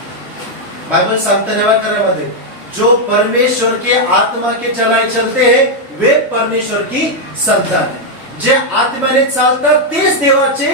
बाइबल सांगता नव्या करारामध्ये, जो परमेश्वर के आत्मा के चलाए चलते हैं वे परमेश्वर की संतान है. जे आत्म्याने चालतात तेच देवाचे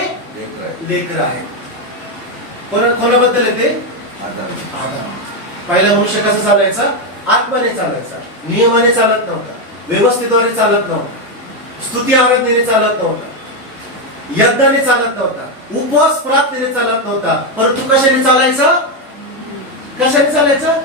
लेकर आहेत. कोणाबद्दल येते? आदम. पहिला मनुष्य कसा चालायचा? आत्म्याने चालायचा, नियमाने चालत नव्हता, व्यवस्थेद्वारे चालत नव्हता, स्तुती आराधनेने चालत नव्हता, यज्ञाने चालत नव्हता, उपवास प्रार्थनेने चालत नव्हता, परंतु कशाने चालायचा? कशाने चालायचं?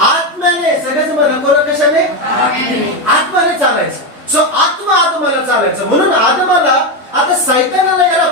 आत्म्याने. सगळ्याच म्हणा, कोणा कशाने? आत्म्याने चालायचं. सो आत्मा आदमाला चालायचं. म्हणून आदमाला आता सैतानाला याला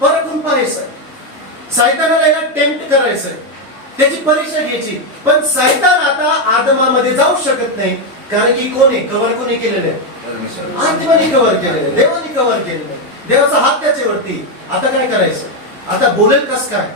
परखून पाहायचं, सैतानाला याला टेम्प्ट करायचंय, त्याची परीक्षा घ्यायची. पण सैतान आता आदमामध्ये जाऊ शकत नाही, कारण की कोणी कव्हर कोणी केलेलं आहे? आत्म्याने कव्हर केलेलं आहे, देवाने कव्हर केलेलं आहे, देवाचा हात त्याच्यावरती. आता काय करायचं? आता बोलेल कस काय?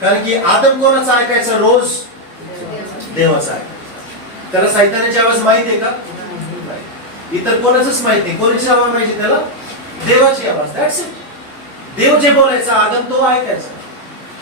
कारण की आदम कोणाचा ऐकायचा? रोज देवाचा ऐकायचा. त्याला सैतानाची आवाज माहिती आहे का? इतर कोणाचंच माहित नाही. कोणाची आवाज माहिती त्याला? देवाची आवाज. That's it. देव जे बोलायचा आदम तो ऐकायचा.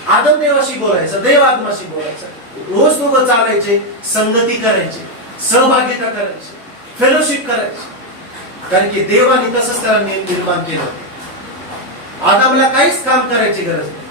आदम देवाशी बोलायचा, देव आदमाशी बोलायचा. रोज दोघं चालायचे, संगती करायचे, सहभागिता करायची, फेलोशिप करायची. कारण की देवाने तसंच त्याला निर्माण केलं. आदमला काहीच काम करायची गरज नाही,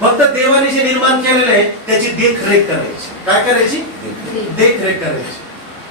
फक्त देवाने जे निर्माण केलेलं आहे त्याची देखरेख करायची. काय करायची? देखरेख करायची.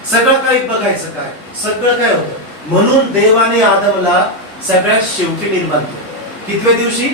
सगळं काही बघायचं, काय सगळं काय होतं. म्हणून देवाने आदमला सगळ्यात शेवटी निर्माण केलं. कितव्या दिवशी?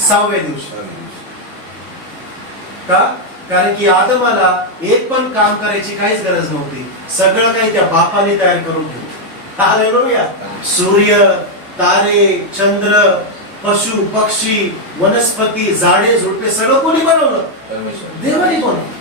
6व्या दिवशी. का? कारण की आदमाला एक पण काम करायची काहीच गरज नव्हती. सगळं काही त्या बापाने तयार करून ठेवलं. हालेलुया. सूर्य, तारे, चंद्र, पशु पक्षी, वनस्पती, झाडे झुडपे सगळं कोणी बनवलं? देवाने बनवलं.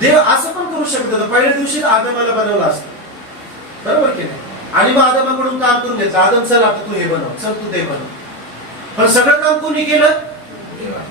देव असं पण करू शकत होता, पहिल्या दिवशी आदमाला बनवलं असतं, बरोबर की नाही? आणि मग आदमाकडून काम करून घेतलं. आदम चल आता तू हे बनव, चल तू ते बनव. पण सगळं काम कोणी केलं?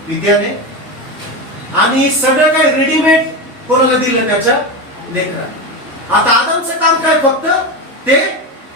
पित्याने. आणि सगळं काही रेडीमेड कोणाला दिलं? त्याच्या लेकराने. आता आदमचं काम काय? फक्त ते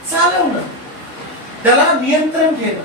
चालवणं, त्याला नियंत्रण घेणं.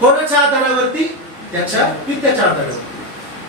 कोणाच्या आधारावरती? त्याच्या पित्याच्या आधारावरती.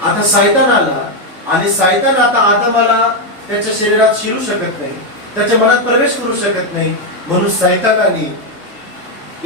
आता सैतान आला आणि सैतान आता आदमाला त्याच्या शरीरात शिरू शकत नाही, त्याच्या मनात प्रवेश करू शकत नाही. म्हणून सैतानाने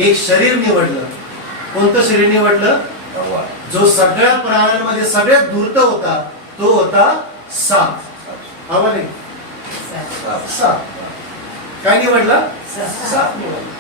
एक शरीर निवडलं. कोणतं शरीर निवडलं? जो सगळ्या प्राण्यांमध्ये सगळ्यात धूर्त होता, तो होता साप. हवा नाही? साप. काय निवडला? साप निवडला.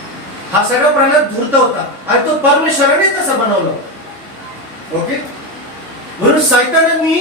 हा सगळ्या प्राण्यात धूर्त होता आणि तो परमेश्वराने तसा बनवला. ओके. म्हणून सैतानाने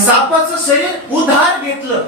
सापाचं शरीर उधार घेतलं,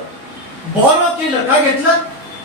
बॉरो केलं. काय घेतलं?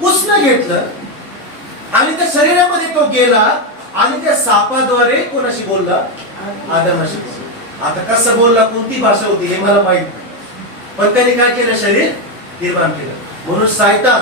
उसनं घेतलं आणि त्या शरीरामध्ये तो गेला आणि त्या सापाद्वारे कोणाशी बोलला? आदमाशी बोलला. आता कसं बोलला, कोणती भाषा होती हे मला माहित नाही, पण त्याने काय केलं? शरीर निर्माण केलं. म्हणून सैतान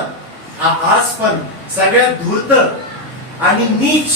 हा आज पण सगळ्यात धूर्त आणि नीच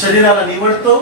शरीराला निवडतो,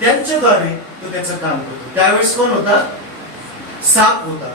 त्यांच्याद्वारे तो त्याचं काम करतो. त्यावेळेस कोण होता? साप होता.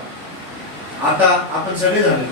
आता आपण सगळे झाले,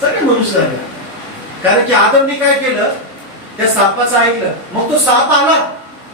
सगळे मनुष्य झाले. कारण की आदमने काय केलं? त्या सापाचं ऐकलं. मग तो साप आला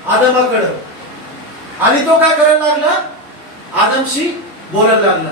आदमाकडं आणि तो काय करायला लागला? आदमशी बोलायला लागला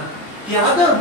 की आदम,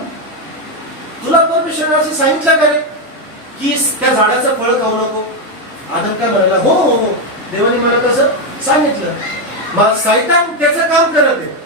तुला परमेश्वराने सांगितलं का रे की त्या झाडाचं फळ खाऊ नको? आदम काय म्हणाला? हो हो हो, देवाने मला कसं सांगितलं. मग सैतान त्याचं काम करत आहे.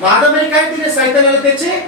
मग आदमाने काय दिले? सैतानाला त्याचे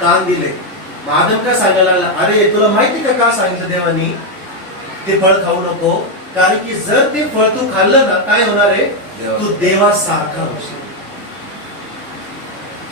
कान दिले. मग आदम का सांगायला लागला, अरे तुला माहिती का सांगितलं देवानी ते फळ खाऊ नको, कारण की जर ते फळ तू खाल्लं ना काय होणार आहे, तू देवासारखा होशील.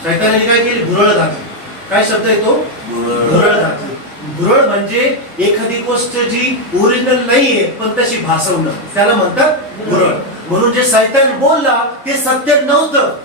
शैतानाने काय केली, भुरळ घातली. काय शब्द येतो, भुरळ घातली. भुरळ म्हणजे एखादी गोष्ट जी ओरिजिनल नाहीये पण तशी भासवणं, त्याला म्हणतात भुरळ. म्हणून जे शैतान बोलला ते सत्य नव्हतं,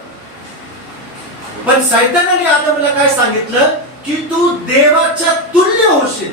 पण शैतानाने आदमला काय सांगितलं की तू देवाच्या तुल्य होशील.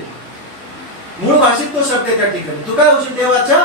मूळ भाषेत तो शब्द आहे त्या ठिकाणी. तू काय होशील, देवाच्या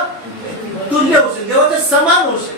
तुल्य होशील, देवाच्या समान होशील.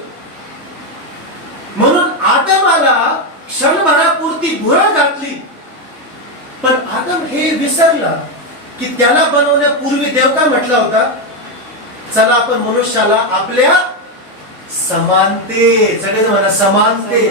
म्हणून आदमाला क्षणभरापुरती भुरळ घातली, पण आदम हे विसरला की त्याला बनवण्यापूर्वी देव काय म्हटला होता, चला आपण मनुष्याला आपल्या समानते, सगळे म्हणा समानते,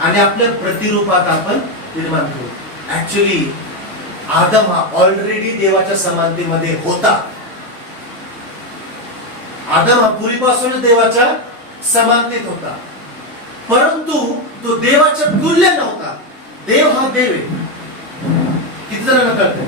आणि आपल्या प्रतिरूपात आपण निर्माण करू. ऍक्च्युली आदम हा ऑलरेडी देवाच्या समानतेमध्ये होता. आदम हा पूर्वीपासूनच देवाच्या समानतेत होता, परंतु तो देवाच्या तुल्य नव्हता. देव हा देव आहे. किती जणांना कळतंय,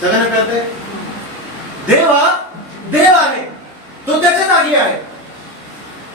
सगळ्यांना कळतंय. देव हा देव आहे, तो त्याच्या जागी आहे.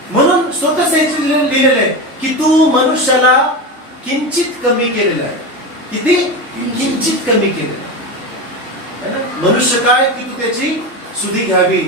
म्हणून स्वतः लिहिलेलं आहे की तू मनुष्याला किंचित कमी केलेलं आहे. किती, किंचित कमी केलेलं आहे. मनुष्य काय की तू त्याची सुधी घ्यावी,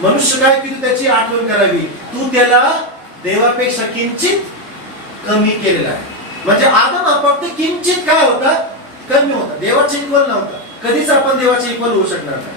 मनुष्य काय की तू त्याची आठवण करावी. तू त्याला देवापेक्षा किंचित कमी केलेला आहे. म्हणजे आदम हा फक्त किंचित काय होता, कमी होता, देवाच्या इक्वल नव्हता. कधीच आपण देवाच्या इक्वल होऊ शकणार नाही,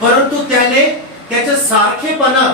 परंतु त्याने त्याच्या सारखेपणा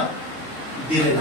दिलेला.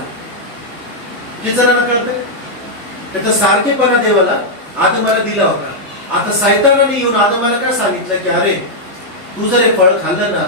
किती जणांना कळतंय, त्याचा सारखेपणा देवाला आदमाला दिला होता. आता शैतानाने येऊन आदमाला काय सांगितलं की अरे तू जर हे फळ खाल्लं ना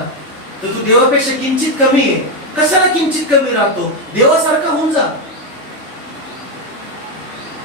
तर तू देवापेक्षा किंचित कमी आहे. कशाला किंचित कमी राहतो, देवासारखा होऊन जा.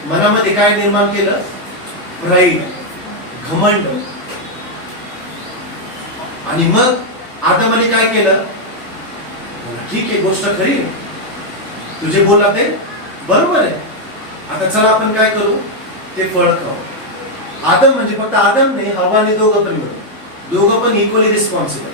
मनामध्ये काय निर्माण केलं, प्राईड, घमंड. आणि मग आदमाने काय केलं, ठीक आहे गोष्ट खरी, तुझे बोला ते बरोबर आहे, आता चला आपण काय करू, ते फळ खाऊ. आदम म्हणजे फक्त आदम नाही, हवा आणि दोघं पण इक्वली रिस्पॉन्सिबल.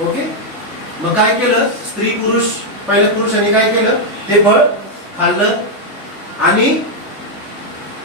ओके. मग काय केलं, स्त्री पुरुष, पहिल्या पुरुषाने काय केलं, ते फळ खाल्लं आणि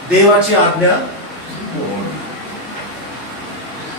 देवाची आज्ञा.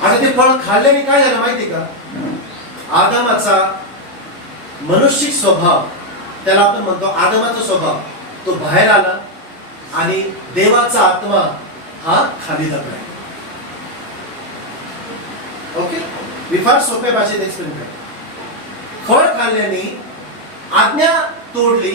आता ते फळ खाल्ल्याने काय झालं माहिती का, आदमाचा मनुष्य स्वभाव, त्याला आपण म्हणतो आदमाचा स्वभाव, तो बाहेर आला आणि देवाचा आत्मा हा खाली दबला. ओके. मी फार सोप्या भाषेत एक्सप्लेन करतो. फळ खाल्ल्याने आज्ञा तोडली,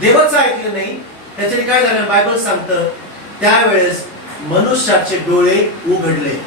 देवाचं ऐकलं नाही, त्याच्याने काय झालं, बायबल सांगतं त्यावेळेस मनुष्याचे डोळे उघडले.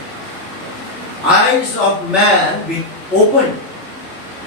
Eyes of man be open.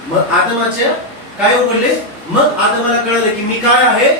मग आदमाचे काय उघडले, मग आदमाला कळलं की मी काय आहे,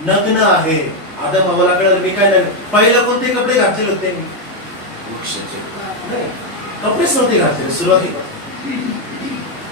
नग्न आहे. आदम आम्हाला कळलं मी काय नग्न. पहिला कोणते कपडे घातलेले होते, नाही, कपडेच नव्हते घातलेले सुरुवातीला.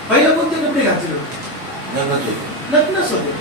पहिला कोणते कपडे घातलेले होते, नग्नच होते.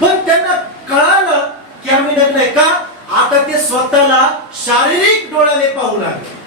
पण त्यांना कळालं की आम्ही नग्न आहे. का, आता ते स्वतःला शारीरिक डोळ्याने पाहू लागले.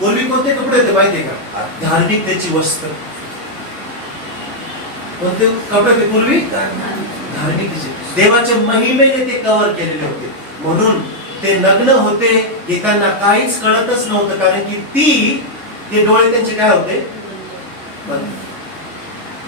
पूर्वी कोणते कपडे होते माहितीये का, धार्मिक त्याची वस्त्र. कोणते कपडे होते पूर्वी, धार्मिक, देवाच्या महिमेने ते कव्हर केलेले होते. म्हणून ते नग्न होते हे त्यांना काहीच कळतच नव्हतं, कारण की ते डोळे त्यांचे काय होते,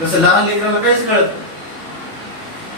जसं लहान लेकराला काहीच कळत,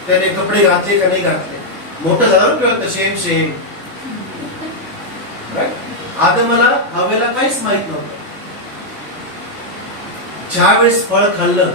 त्याने कपडे घातले का नाही घातले. मोठं झाल्यावर कळतं, शेम. आदमाला हवेला काहीच माहित नव्हतं. ज्यावेळेस फळ खाल्लं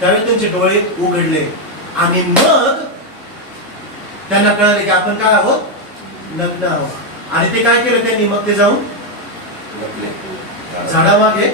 त्यावेळी त्यांचे डोळे उघडले आणि मग त्यांना कळले की आपण काय आहोत, नग्न आहोत. आणि ते काय केलं त्यांनी, मग ते जाऊन झाडामागे,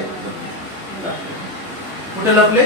कुठे लपले,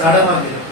झाडामागे.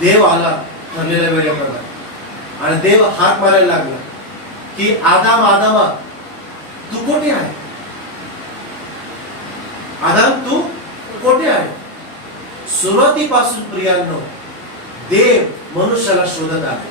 देव आला ठरलेल्या वेळेप्रमाणे आणि देव हाक मारायला लागला की आदाम, आदामा तू कोठे आहे, आदाम तू कोठे आहे. सुरुवातीपासून प्रियांनो देव मनुष्याला शोधत आहे.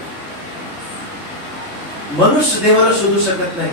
मनुष्य देवाला शोधू शकत नाही.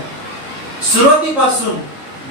सुरुवातीपासून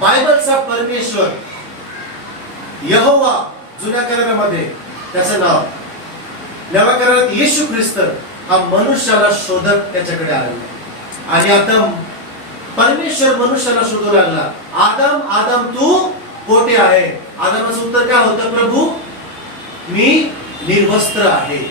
बायबलचा परमेश्वर यहोवा जुन्या करारामध्ये त्याचं नाव, नव्या करारात येशू ख्रिस्त हा मनुष्याला शोधत त्याच्याकडे आलेला. आणि आता परमेश्वर मनुष्याला शोधू लागला. आदम आदम तू कोठे आहे? आदमाचं उत्तर काय होतं? प्रभू मी निर्वस्त्र आहे.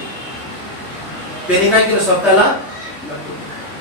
त्याने काय केलं? स्वतःला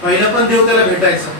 पहिलं पण देव त्याला भेटायचा,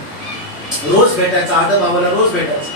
रोज भेटायचा. आदम आम्हाला रोज भेटायचा.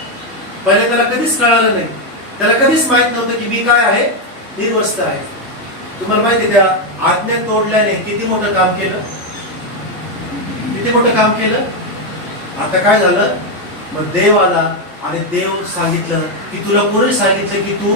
पहिले त्याला कधीच कळालं नाही, त्याला कधीच माहित नव्हतं की मी काय आहे? निर्वस्त्र आहे. तुम्हाला माहिती त्या आज्ञा तोडल्याने किती मोठं काम केलं, किती मोठं काम केलं. आता काय झालं? मग देव आला आणि देव सांगितलं की तुला कोणी सांगितलं की तू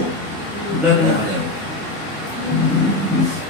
लग्न आहे?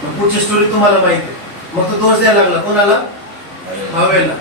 मग पुढची स्टोरी तुम्हाला माहिती आहे. मग तो दोष द्यायला लागला कोणाला? हवेला.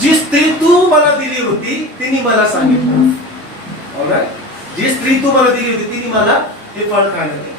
जी स्त्री तू मला दिली होती तिने मला सांगितलं. जी स्त्री तू मला दिली होती तिने मला हे फळ खायला दिलं.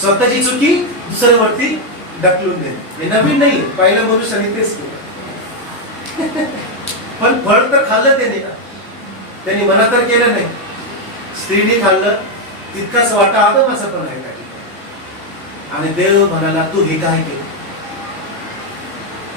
स्वतःची चुकी दुसऱ्यावरती ढकलून दे. हे नवीन नाही, पहिल्या मनुष्याने तेच केलं. पण फळ तर खाल्लं त्यांनी मना तर केलं नाही. स्त्रीने खाल्लं, तितकाच वाटा आदमाचा पण आहे. आणि देव म्हणाला तू हे काय केलं?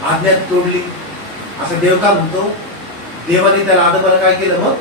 आज्ञा तोडली. असं देव का म्हणतो? देवाने त्याला आदमाला काय केलं? मग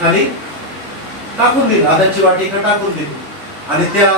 खाली टाकून दिलं. आदमची वाटी एका टाकून दिली. आणि त्या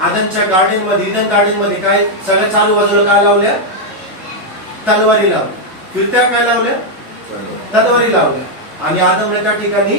आदमच्या गार्डन मध्ये, इडन गार्डन मध्ये काय सगळ्या चालू बाजूला काय लावल्या? तलवारी लावल्या. फिरत्या काय लावल्या? तलवारी लावल्या. आणि आदमने त्या ठिकाणी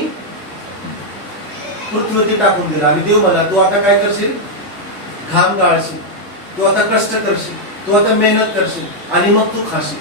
पृथ्वीवरती टाकून दिलं. आणि देव म्हणला तू आता काय करशील? घाम गाळशील, तू आता कष्ट करशील, तू आता मेहनत करशील आणि मग तू खाशील.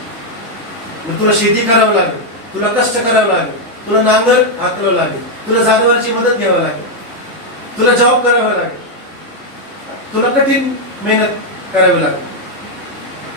मग तुला शेती करावं लागेल, तुला कष्ट करावं लागेल, तुला नांगर हाकलावं लागेल, तुला जनावरांची मदत घ्यावी लागेल, तुला जॉब करावा लागेल, तुला कठीण मेहनत करावी लागेल.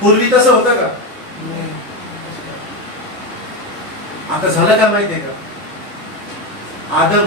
पूर्वी तसं होतं का? आता झालं का माहितीये का? आदम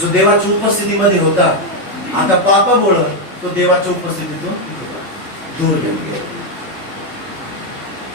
जो देवाच्या उपस्थितीमध्ये होता, आता पापामुळे तो देवाच्या उपस्थितीतून दूर गेला.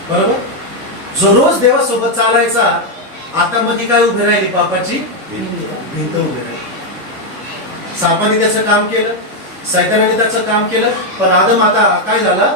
बरोबर? जो रोज देवासोबत चालायचा, आता मध्ये काय उभी राहिली? पापाची भिंत उभी राहिली. सापाने त्याचं काम केलं, सैतानाने त्याचं काम केलं. पण आदम आता काय झाला?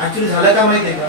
ऍक्च्युली झालं का माहितीये का?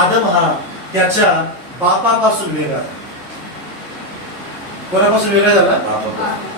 आदम हा त्याच्या बापापासून वेगळा. कोणापासून वेगळा झाला?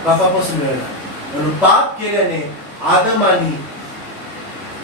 बापापासून वेगळा. म्हणून पाप केल्याने आदमानी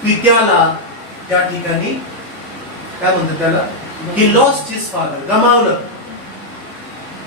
पित्याला त्या ठिकाणी काय म्हणतात त्याला? ही लॉस्ट हिज फादर, गमावलं.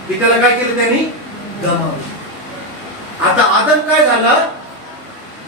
पित्याला काय केलं त्यांनी? गमावलं. आता आदम काय झाला?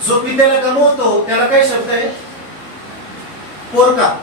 जो पित्याला गमावतो त्याला काय शब्द आहे? पोरका.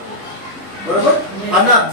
बरोबर? अनाथ,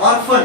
ऑर्फन,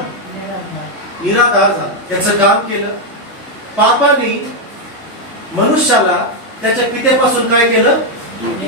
निराधार झाला. त्याचं काम केलं. पापाने मनुष्याला त्याच्या पित्यापासून काय केलं?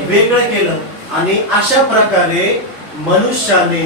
वेगळं केलं. आणि अशा प्रकारे मनुष्याने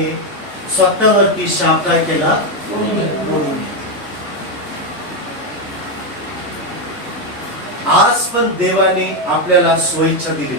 स्वतःवरती शाप काय केला? आज पण देवाने आपल्याला स्वइच्छा दिली.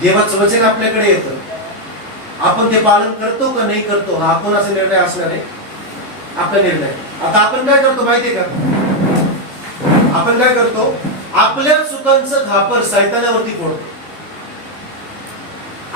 देवाचं वचन आपल्याकडे येतं, आपण ते पालन करतो का नाही करतो हा कोणाचा निर्णय असणार आहे? आपला निर्णय. आता आपण काय करतो माहितीये का? आपण काय करतो? आपल्या चुकांचं खापर सैतानावरती फोडतो.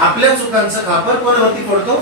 आपल्या चुकांचं खापर कोणावरती फोडतो?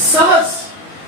सहज.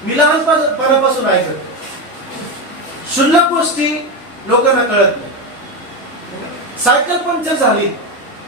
मी लहानपणापासून ऐकतो. क्षुल्लक गोष्टी लोकांना कळत नाही. सायकल पंक्चर झाली,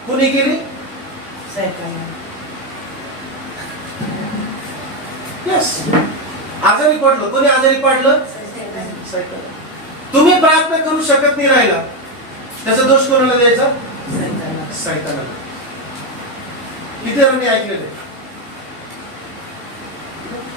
कोणी केली? यस. आजारी पडलो, कोणी आजारी पडलं? सायकल. तुम्ही प्रयत्न करू शकत नाही राहिला, त्याचा दोष कोणाला द्यायचा? सैतानाला. किती जणांनी ऐकलेलं?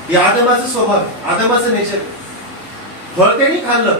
हे आदमाचा स्वभाव, आदमाचं नेचर. फळ त्यांनी खाल्लं,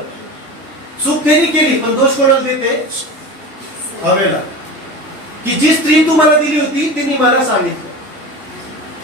चूक त्यांनी केली, पण दोष कोणाला देते? हवेला. की जी स्त्री तू मला दिली होती तिने मला सांगितलं.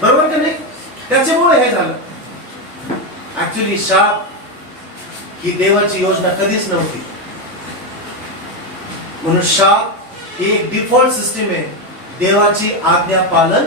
बरोबर का नाही? त्याच्यामुळे हे झालं. ऍक्च्युली शाप ही देवाची योजना कधीच नव्हती. म्हणून शाप ही एक डिफॉल्ट सिस्टीम आहे देवाची आज्ञा पालन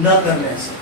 न करण्याचं.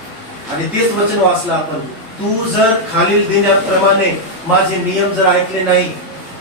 आणि तेच वचन वाचलं आपण, तू जर खालील देण्याप्रमाणे माझे नियम जर ऐकले नाही,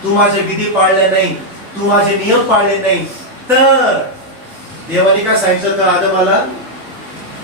तू माझे विधी पाळले नाही, तू माझे नियम पाळले नाही, तर देवाने काय सांगितलं तर आदमाला,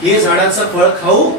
हे झाडाचं फळ खाऊ.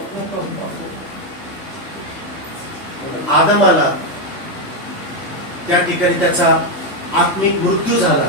आदमाला त्या ठिकाणी त्याचा आत्मिक मृत्यू झाला.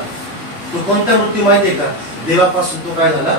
तो कोणता मृत्यू माहितीये का? देवापासून तो काय झाला?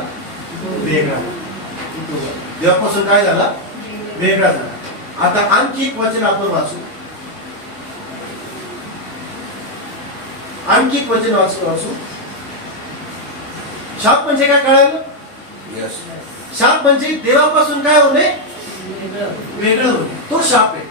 वेगळा. देवापासून काय झाला? वेगळा झाला. आता आणखी एक वचन आपण वाचू. आणखी एक वचन वाचू. शाप म्हणजे काय कळालं? यस. शाप म्हणजे देवापासून काय होणे? वेगळं होणे. तो शाप आहे.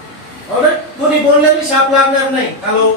ऑलराईट. कोणी बोलल्याने शाप लागणार नाही. हॅलो,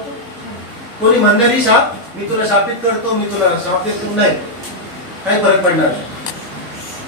कोणी म्हणणारी शाप, मी तुला शापित करतो, मी तुला शाप देतो, नाही, काही फरक पडणार नाही.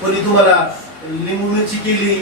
कोणी तुम्हाला लिंबू मिरची केली,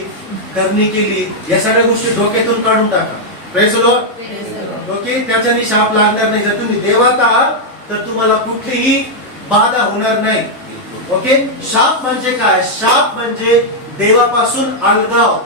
करणी केली, या सगळ्या गोष्टी डोक्यातून काढून टाका. Praise the Lord. ओके, त्याच्याने शाप लागणार नाही. जर तुम्ही देवात आहात तर तुम्हाला कुठलीही बाधा होणार नाही. ओके. शाप म्हणजे काय? शाप म्हणजे देवापासून अलगाव.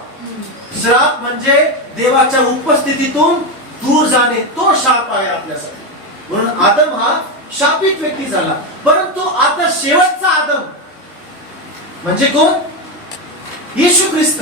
श्राप म्हणजे देवाच्या उपस्थितीतून दूर जाणे. तो शाप आहे आपल्यासाठी. म्हणून आदम हा शापित व्यक्ती झाला. परंतु आता शेवटचा आदम म्हणजे कोण? येशू ख्रिस्त.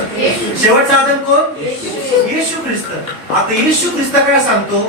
शेवटचा आदम कोण? येशू ख्रिस्त. आता येशू ख्रिस्त काय सांगतो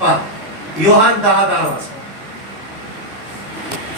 पहा, योहान 10:10 वाचा.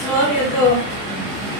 चोर येतो,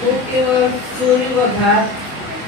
तो केवळ चोरी व घात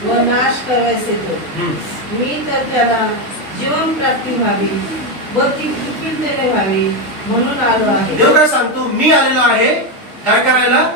व नाश करायचे तो. मी तर त्याला जीवन प्राप्ती व्हावी व ती कृपीतेने व्हावी म्हणून आलो आहे. देव काय सांगतो? मी आलेलो आहे काय करायला?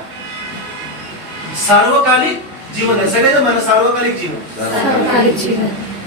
सार्वकालिक जीवन आहे. सगळेजण म्हणा सार्वकालिक जीवन.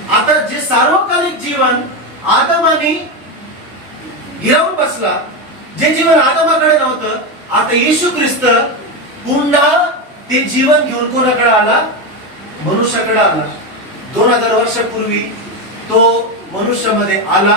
आता जे सार्वकालिक जीवन आदमाने हिरावून बसला, जे जीवन आदमाकडे नव्हतं, आता येशू ख्रिस्त पुन्हा ते जीवन घेऊन कोणाकडे आला? मनुष्याकडे आला. 2000 वर्षापूर्वी तो मनुष्यामध्ये आला,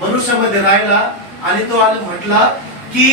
मनुष्यामध्ये राहिला आणि तो आला म्हटला की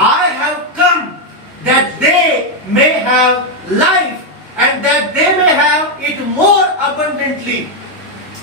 I have come that they may have life and that they may have it more abundantly.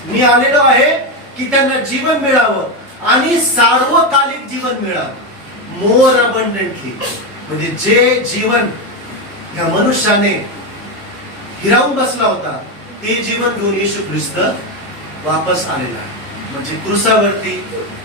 मी आलेलो आहे की त्यांना जीवन मिळावं आणि सार्वकालिक जीवन मिळावं. मोर अबंडंटली म्हणजे जे जीवन या मनुष्याने हिरावून बसला होता ते जीवन घेऊन येशू ख्रिस्त वापस आलेला आहे. म्हणजे क्रूसावरती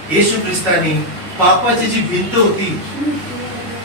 येशू ख्रिस्तानी पापाची जी भिंत होती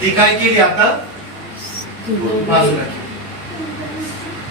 ती काय केली? आता बाजूला केली.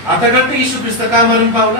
आता कळतं येशू ख्रिस्त का मरण पावला?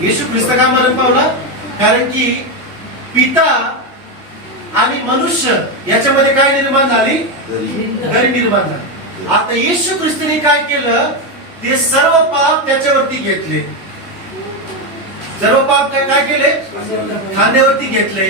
येशू ख्रिस्त का मरण पावला? कारण की पिता आणि मनुष्य याच्यामध्ये काय निर्माण झाली? दरी निर्माण झाली. आता येशू ख्रिस्ताने काय केलं? ते सर्व पाप त्याच्यावरती घेतले. सर्व पाप काय केले? खांद्यावरती घेतले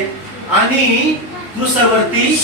आणि क्रूसावरती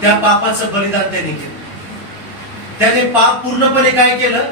त्या पापाचं बलिदान त्याने केलं. त्याने पाप पूर्णपणे काय केलं?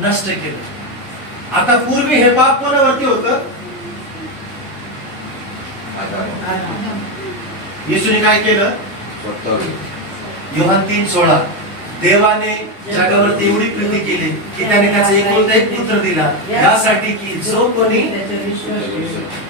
नष्ट केलं. आता पूर्वी हे पाप कोणावरती होतं? येशूने काय केलं? योहान 3:16 देवाने जगावरती एवढी प्रीती केली की त्याने त्याचा एकुलता एक पुत्र दिला, यासाठी की जो कोणी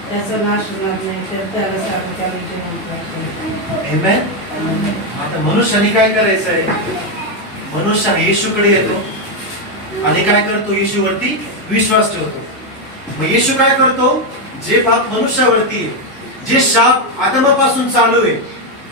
त्याचा नाश होणार नाही तर त्याला सार्वकालिक जीवन प्राप्त. आमेन. आता मनुष्याने काय करायचं आहे? मनुष्य येशूकडे येतो आणि काय करतो? येशूवरती विश्वास ठेवतो. मग येशू काय करतो? जे पाप मनुष्यावरती आहे, जे शाप आदमापासून चालू आहे,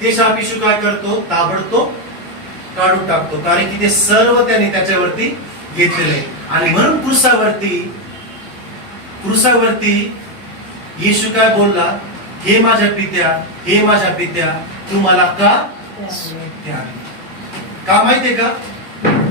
ते शाप येशू काय करतो? ताबडतोब काढून टाकतो. कारण की ते सर्व त्याने त्याच्यावरती घेतलेले आहे. आणि म्हणून क्रूसावरती येशू काय बोलला? हे माझ्या पित्या, हे माझ्या पित्या, तू मला का त्याग? का माहितीये का?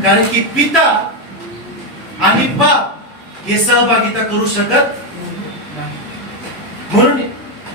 कारण की पिता आणि बाप हे सहभागिता करू शकत नाही. म्हणून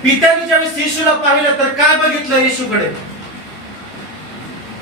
पित्याने ज्यावेळेस येशूला पाहिलं तर काय बघितलं येशूकडे?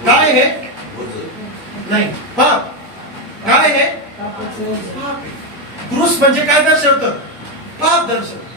काय हे? नाही, पाप. काय हे? क्रूस म्हणजे काय दर्शवतं? पाप दर्शवतं.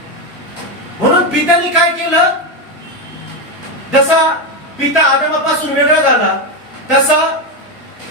म्हणून पित्याने काय केलं? जसा पिता आदमापासून वेगळा झाला तसा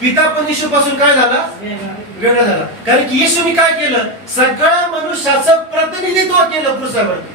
पिता पण येशू पासून काय झाला, वेगळा झाला. कारण की येशूने काय केलं, सगळ्या मनुष्याचं प्रतिनिधित्व केलं क्रूसावरती.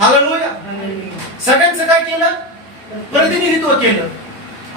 हालेलुया. सगळ्यांचं काय केलं, प्रतिनिधित्व केलं.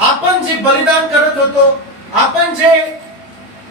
आपण जे बलिदान करत होतो, आपण जे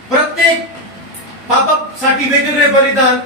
प्रत्येक पापासाठी वेगवेगळे बलिदान,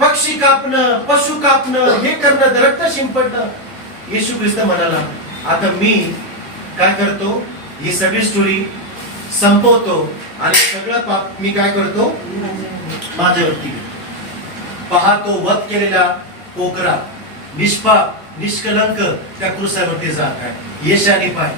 पक्षी कापणं, पशु कापणं, हे करणं, रक्त शिंपडणं, येशू ख्रिस्त म्हणाला आता मी काय करतो, ही सगळी स्टोरी संपवतो आणि सगळं पाप मी काय करतो, माझ्यावरती घेतो. पहा तो वध केलेला कोकरा निष्पाप निष्कलंक त्या क्रूसावरती जात आहे, यशाने पाय.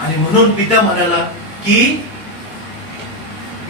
आणि म्हणून पिता म्हणाला की,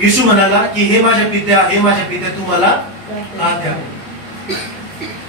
येशू म्हणाला की हे माझ्या पित्या, हे माझ्या पित्या, तू मला का त्याग,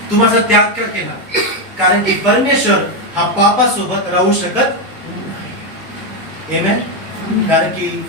तू माझा त्याग का केला. कारण की परमेश्वर हा पापासोबत राहू शकत नाही. आमेन. कारण की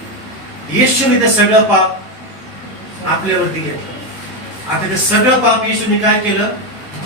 येशूने ते सगळं पाप आपल्यावरती घेतलं. आता ते सगळं पाप येशूने काय केलं,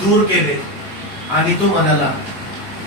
दूर केले. आणि तो म्हणाला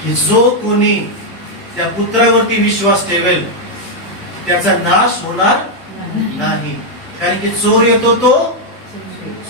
की जो कोणी त्या पुत्रावरती विश्वास ठेवेल त्याचा नाश होणार नाही. कारण की चोर येतो तो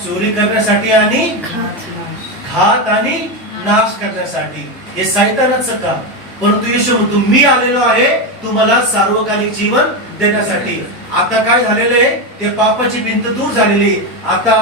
चोरी करण्यासाठी आणि घात आणि नाश करण्यासाठी, हे सैतानाचं काम. परंतु येशू म्हणतो मी आलेलो आहे तुम्हाला सार्वकालिक जीवन देण्यासाठी. आता काय झालेलं आहे, ते पापाची भिंत दूर झालेली. आता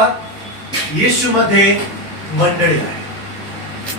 येशू मध्ये मंडळी आहे.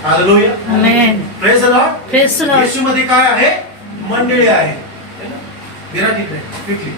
Hallelujah. Amen. Praise the Lord. Praise the Lord. Yeshu मध्ये काय आहे, मंडळी आहे. विराट इकडे क्विकली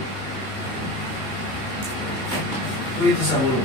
तू इथे सांगू.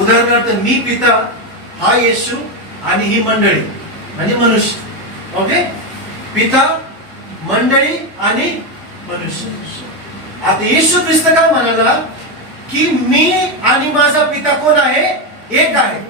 उदाहरणार्थ मी, पिता, हा येशू आणि ही मंडळी म्हणजे मनुष्य. ओके, पिता, मंडळी आणि मनुष्य. आता येशू ख्रिस्त काय म्हणाला की मी आणि माझा पिता कोण आहे, एक आहे.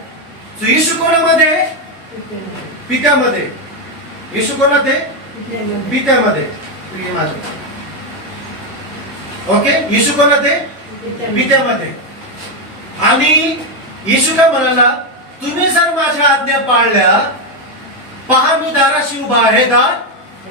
सो येशू कोणामध्ये, पित्यामध्ये. येशू कोणात आहे, पित्यामध्ये. ओके, येशू कोणात आहे, पित्यामध्ये. आणि येशू काय म्हणाला, तुम्ही जर माझ्या आज्ञा पाळल्या, पहा मी दाराशी उभा आहे, दार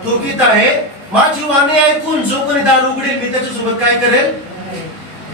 ठोकीत आहे, माझी वाणी ऐकून जो कोणी दार उघडेल मी त्याच्यासोबत काय करेल,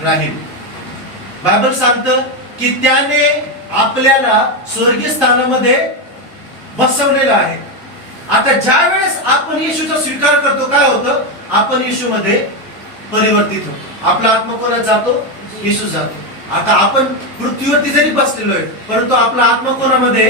राहील. बायबल सांगतं की त्याने आपल्याला स्वर्गीय स्थानामध्ये बसवलेलं आहे. आता ज्या वेळेस आपण येशूचा स्वीकार करतो काय होतं, आपण येशूमध्ये परिवर्तित होतो. आपला आत्मा कोणात जातो, येशू जातो. आता आपण पृथ्वीवरती जरी बसलेलो आहे परंतु आपला आत्मा कोणामध्ये,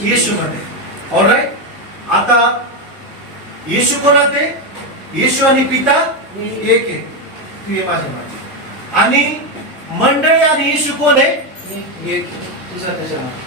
येशूमध्ये. ऑलराईट. आता येशू कोणात आहे, येशू आणि पिता एक आहे. तू ये माझ्या मागे. आणि मंडळी आणि येशू कोण आहे, एक. तुझा त्याच्या मागे.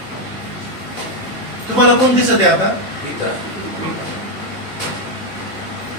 तुम्हाला कोण दिसत आहे आता, पिता.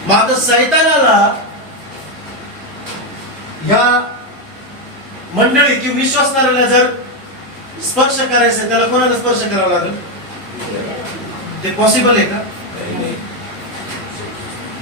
मग आता सैतानाला या मंडळी किंवा विश्वासणाऱ्याला जर स्पर्श करायचं, त्याला कोणाला स्पर्श करावा लागेल, ते पॉसिबल आहे का,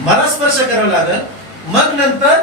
मला स्पर्श करावा लागेल, मग नंतर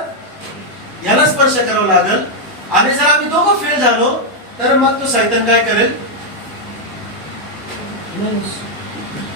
याला स्पर्श करावा लागेल. आणि जर आम्ही दोघं फेल झालो तर मग तो सैतान काय करेल,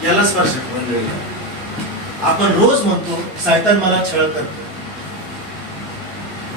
याला स्पर्श करेल. आपण रोज म्हणतो सैतान मला छळ करतो,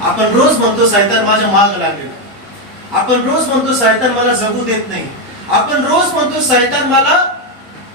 आपण रोज म्हणतो सैतान माझ्या माग लागेल, आपण रोज म्हणतो सैतान मला जगू देत नाही, आपण रोज म्हणतो सैतान मला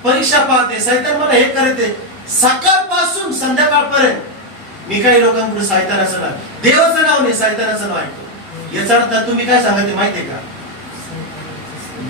परीक्षा पाहते, सैतान मला हे करते. सकाळपासून संध्याकाळपर्यंत मी काही लोकांकडे सैतानाचं नाव, देवाचं नाव नाही, सैतानाचं नाव ऐकतो. याचा अर्थ तुम्ही काय सांगते माहितीये का,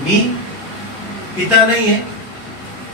मी पिता नाहीये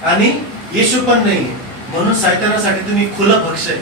आणि येशू पण नाहीये, म्हणून सैतानासाठी तुम्ही खुलं भक्ष आहे.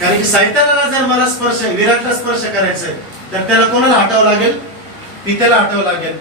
कारण की सैतानाला जर मला स्पर्श, विराटला स्पर्श करायचा आहे तर त्याला कोणाला हटावं लागेल, पित्याला हटावं लागेल,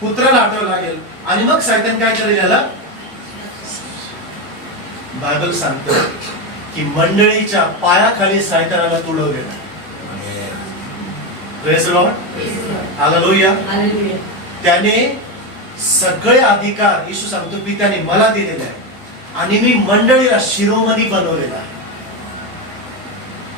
पुत्राला हटावं लागेल. आणि मग सैतान काय करेल याला. बायबल सांगतो की मंडळीच्या पायाखाली सैतानाला तुडवलेला. Praise the Lord. हालेलुया. त्याने सगळे अधिकार येशू सांगतो पित्याने मला दिलेले आहे आणि मी मंडळीला शिरोमणी बनवलेला आहे.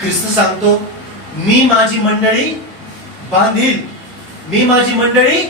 ख्रिस्त सांगतो मी माझी मंडळी बांधील, मी माझी मंडळी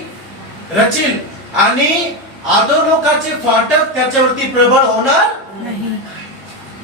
रचील आणि अधोलोकाचे फाटक त्याच्यावरती प्रबळ होणार नाही.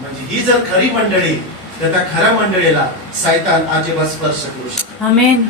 म्हणजे ही जर खरी मंडळी, तर त्या खऱ्या मंडळीला शैतान अजिबात स्पर्श करू शकतो. आमेन.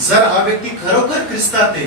जर हा व्यक्ती खरोखर ख्रिस्तात आहे,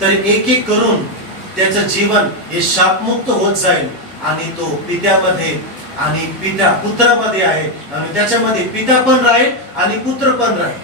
तर एक एक करून त्याचं जीवन हे शापमुक्त होत जाईल आणि तो पित्यामध्ये आणि पिता पुत्रामध्ये आहे आणि त्याच्यामध्ये पिता पण राहील आणि पुत्र पण राहील.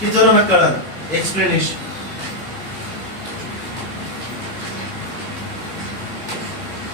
की जरा मग कळलं एक्सप्लेनेशन.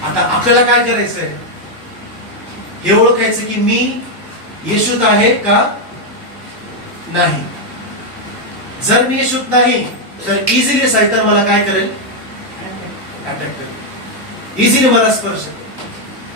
आता आपल्याला काय करायचंय, हे ओळखायचं की मी येशूत आहे का नाही. जर मी येशूत नाही, तर इझिली शैतान मला काय करेल, अटॅक करेल, इझिली मला स्पर्श करेल.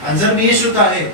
आणि जर मी येशूत आहे,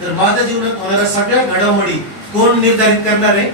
तर माझ्या जीवनात होणाऱ्या सगळ्या घडामोडी कोण निर्धारित करणार आहे,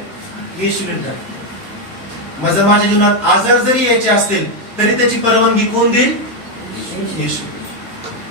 येशू निर्धारित. माझ्या जीवनात आजार जरी यायचे असतील, तरी त्याची परवानगी कोण देईल, येशू.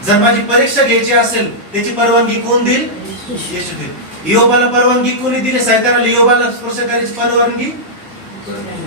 जर माझी परीक्षा घ्यायची असेल, त्याची परवानगी कोण देईल, येशू देईल. योबाला परवानगी कोणी दिली, शैतानाला योबाला स्पर्श करायची परवानगी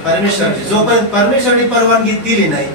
परमेश्वराने. जोपर्यंत परमेश्वराने परवानगी दिली नाही,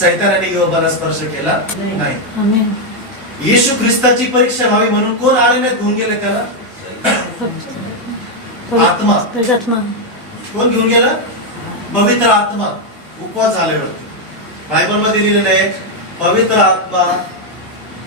शैतानाने योबाला स्पर्श केला नाही. आमेन. येशू ख्रिस्ताची परीक्षा व्हावी म्हणून कोण अरण्यात घेऊन गेले त्याला, आत्मा. आत्मा. कोण घेऊन गेला, पवित्र आत्मा. उपवास झाल्यावरती बायबल मध्ये लिहिलेलं आहे, पवित्र आत्मा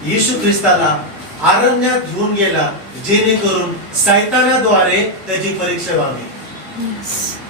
येशू ख्रिस्ताला अरण्यात घेऊन गेला, जेणेकरून शैतानाद्वारे त्याची परीक्षा व्हावी.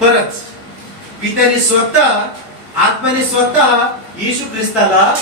परत पित्याने स्वतः, आत्म्याने स्वतः येशू ख्रिस्ताला,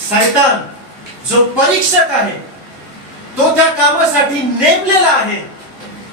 शैतान जो परीक्षक आहे, तो त्या कामासाठी नेमलेला आहे.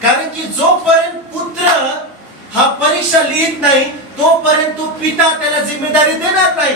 कारण की जोपर्यंत पुत्र हा परीक्षा लिहित नाही, तोपर्यंत तो पिता त्याला जिम्मेदारी देणार नाही.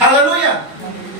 हालेलुया.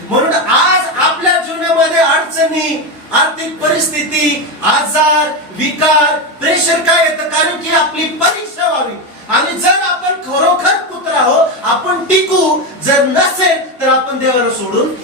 म्हणून आज आपल्या जीवनामध्ये अडचणी, आर्थिक परिस्थिती, आजार, विकार, प्रेशर काय येतं, कारण की आपली परीक्षा व्हावी. आणि जर आपण खरोखर पुत्र आहोत, आपण टिकू. जर नसेल, तर आपण देवाला सोडून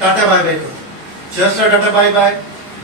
टाटा बाय बाय करू. चर्चला टाटा बाय बाय,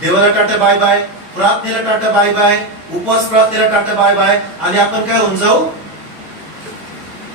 देवाला टाटा बाय बाय, प्रार्थनेला टाटा बाय बाय, उपवास प्रार्थनेला टाटा बाय बाय, आणि आपण काय होऊन जाऊ.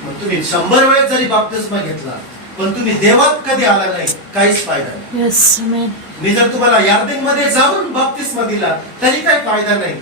मग तुम्ही 100 वेळेस जरी बाप्तिस्मा घेतला, पण तुम्ही देवात कधी आला नाही, काहीच फायदा नाही. यस. आमेन. मी जर तुम्हाला यार्देन मध्ये जाऊन बाप्तिस्मा दिला, तरी काही फायदा नाही,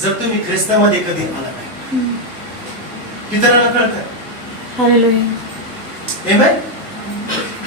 जर तुम्ही ख्रिस्तामध्ये कधी आला नाही. किती जणांना कळतं. हालेलुया. आमेन.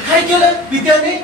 काय केलं पित्याने,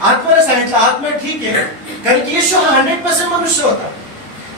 आत्म्याला सांगितलं, आत्मा ठीक आहे, कारण की येशू हा 100% मनुष्य होता.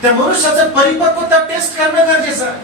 त्या मनुष्याचं परिपक्वता टेस्ट करणं गरजेचं आहे.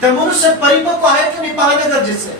त्या मनुष्य परिपक्व आहे की नाही पाहणं गरजेचं आहे.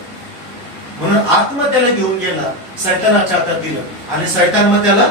म्हणून आत्मा त्याला घेऊन गेला, शैतानाच्या हातात दिलं, आणि शैतान मग त्याला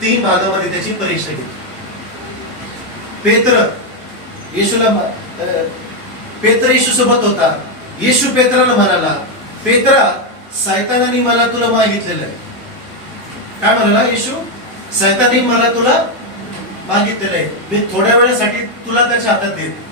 3 भागामध्ये त्याची परीक्षा घेतली. पेत्र येशू सोबत होता. येशू पेत्राला म्हणाला, पेत्रा, शैतानाने मला तुला मागितलेलं आहे. काय म्हणाला येशू, शैतानाने मला तुला मागितलेलं आहे, मी थोड्या वेळासाठी तुला त्याच्या हातात देतो.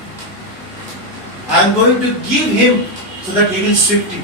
I am going to give him so that he will swift you.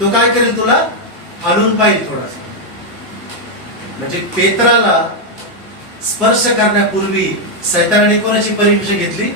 तो काय करेल, तुला हलवून पाहिजे थोडासा. म्हणजे पेत्राला स्पर्श करण्यापूर्वी शैतानाने कोणाची परीक्षा घेतली,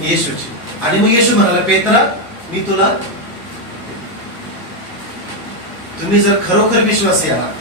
येशूची. आणि मग येशू म्हणाला, पेत्रा, मी तुला, तुम्ही जर खरोखर विश्वासी आहात,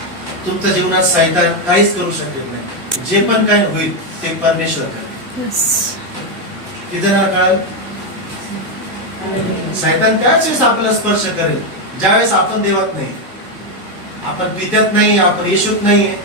तुमच्या जीवनात शैतान काहीच करू शकत नाही. जे पण काय होईल ते परमेश्वर करेल. किती जणांना कळाल. शैतान त्याच वेळेस आपल्याला स्पर्श करेल, ज्यावेळेस आपण देवात नाही, आपण पित्यात नाही, आपण येशूत नाहीये,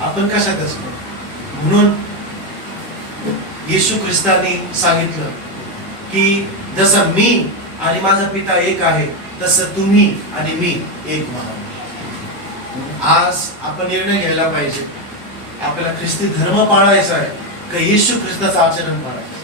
आपण कशातच नाही. म्हणून येशू ख्रिस्ताने सांगितलं की जसं मी आणि माझा पिता एक आहे, तसं तुम्ही आणि मी एक व्हा. आज आपण निर्णय घ्यायला पाहिजे, आपल्याला ख्रिस्ती धर्म पाळायचा आहे का येशू ख्रिस्ताचं आचरण पाळायचं.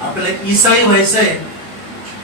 आपल्याला ईसाई व्हायचंय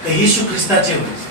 का येशू ख्रिस्ताचे व्हायचं.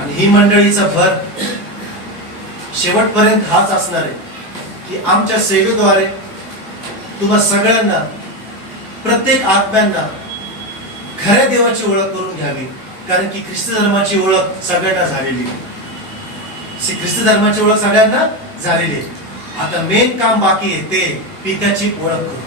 आणि ही मंडळीचा भर शेवटपर्यंत हाच असणार आहे की आमच्या सेवेद्वारे तुम्हा सगळ्यांना, प्रत्येक आत्म्यांना खऱ्या देवाची ओळख करून घ्यावी. कारण की ख्रिस्ती धर्माची ओळख सगळ्यांना झालेली आहे. ख्रिस्ती धर्माची ओळख सगळ्यांना झालेली आहे. आता मेन काम बाकी आहे, ते पित्याची ओळख करून.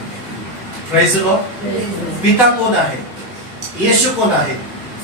Praise the Lord. पिता कोण आहे, येशू कोण आहे,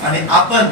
आणि आपण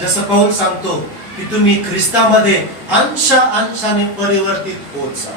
जसं पौल सांगतो की तुम्ही ख्रिस्तामध्ये अंशाने परिवर्तित होत जा.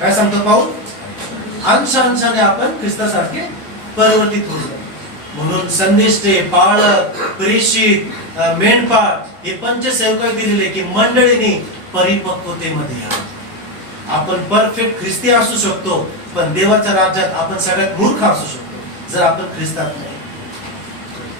काय सांगतो पाऊल? अंशाने आपण ख्रिस्तासारखे परिवर्तित होत जाऊ. म्हणून संदेष्टे, पाळक, प्रेषित, मेंढपाळ हे पंचसेवक दिलेले की मंडळीने परिपक्वतेमध्ये या. आपण परफेक्ट ख्रिस्ती असू शकतो, पण देवाच्या राज्यात आपण सगळ्यात मूर्ख असू शकतो जर आपण ख्रिस्तात नाही.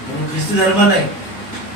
म्हणून ख्रिस्ती धर्म नाही,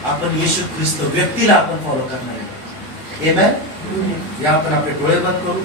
आपण येशू ख्रिस्त व्यक्तीला आपण फॉलो करणार आहे. आमेन. या आपण आपले डोळे बंद करू,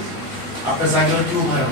आपल्या जागेवरती उभं राहू.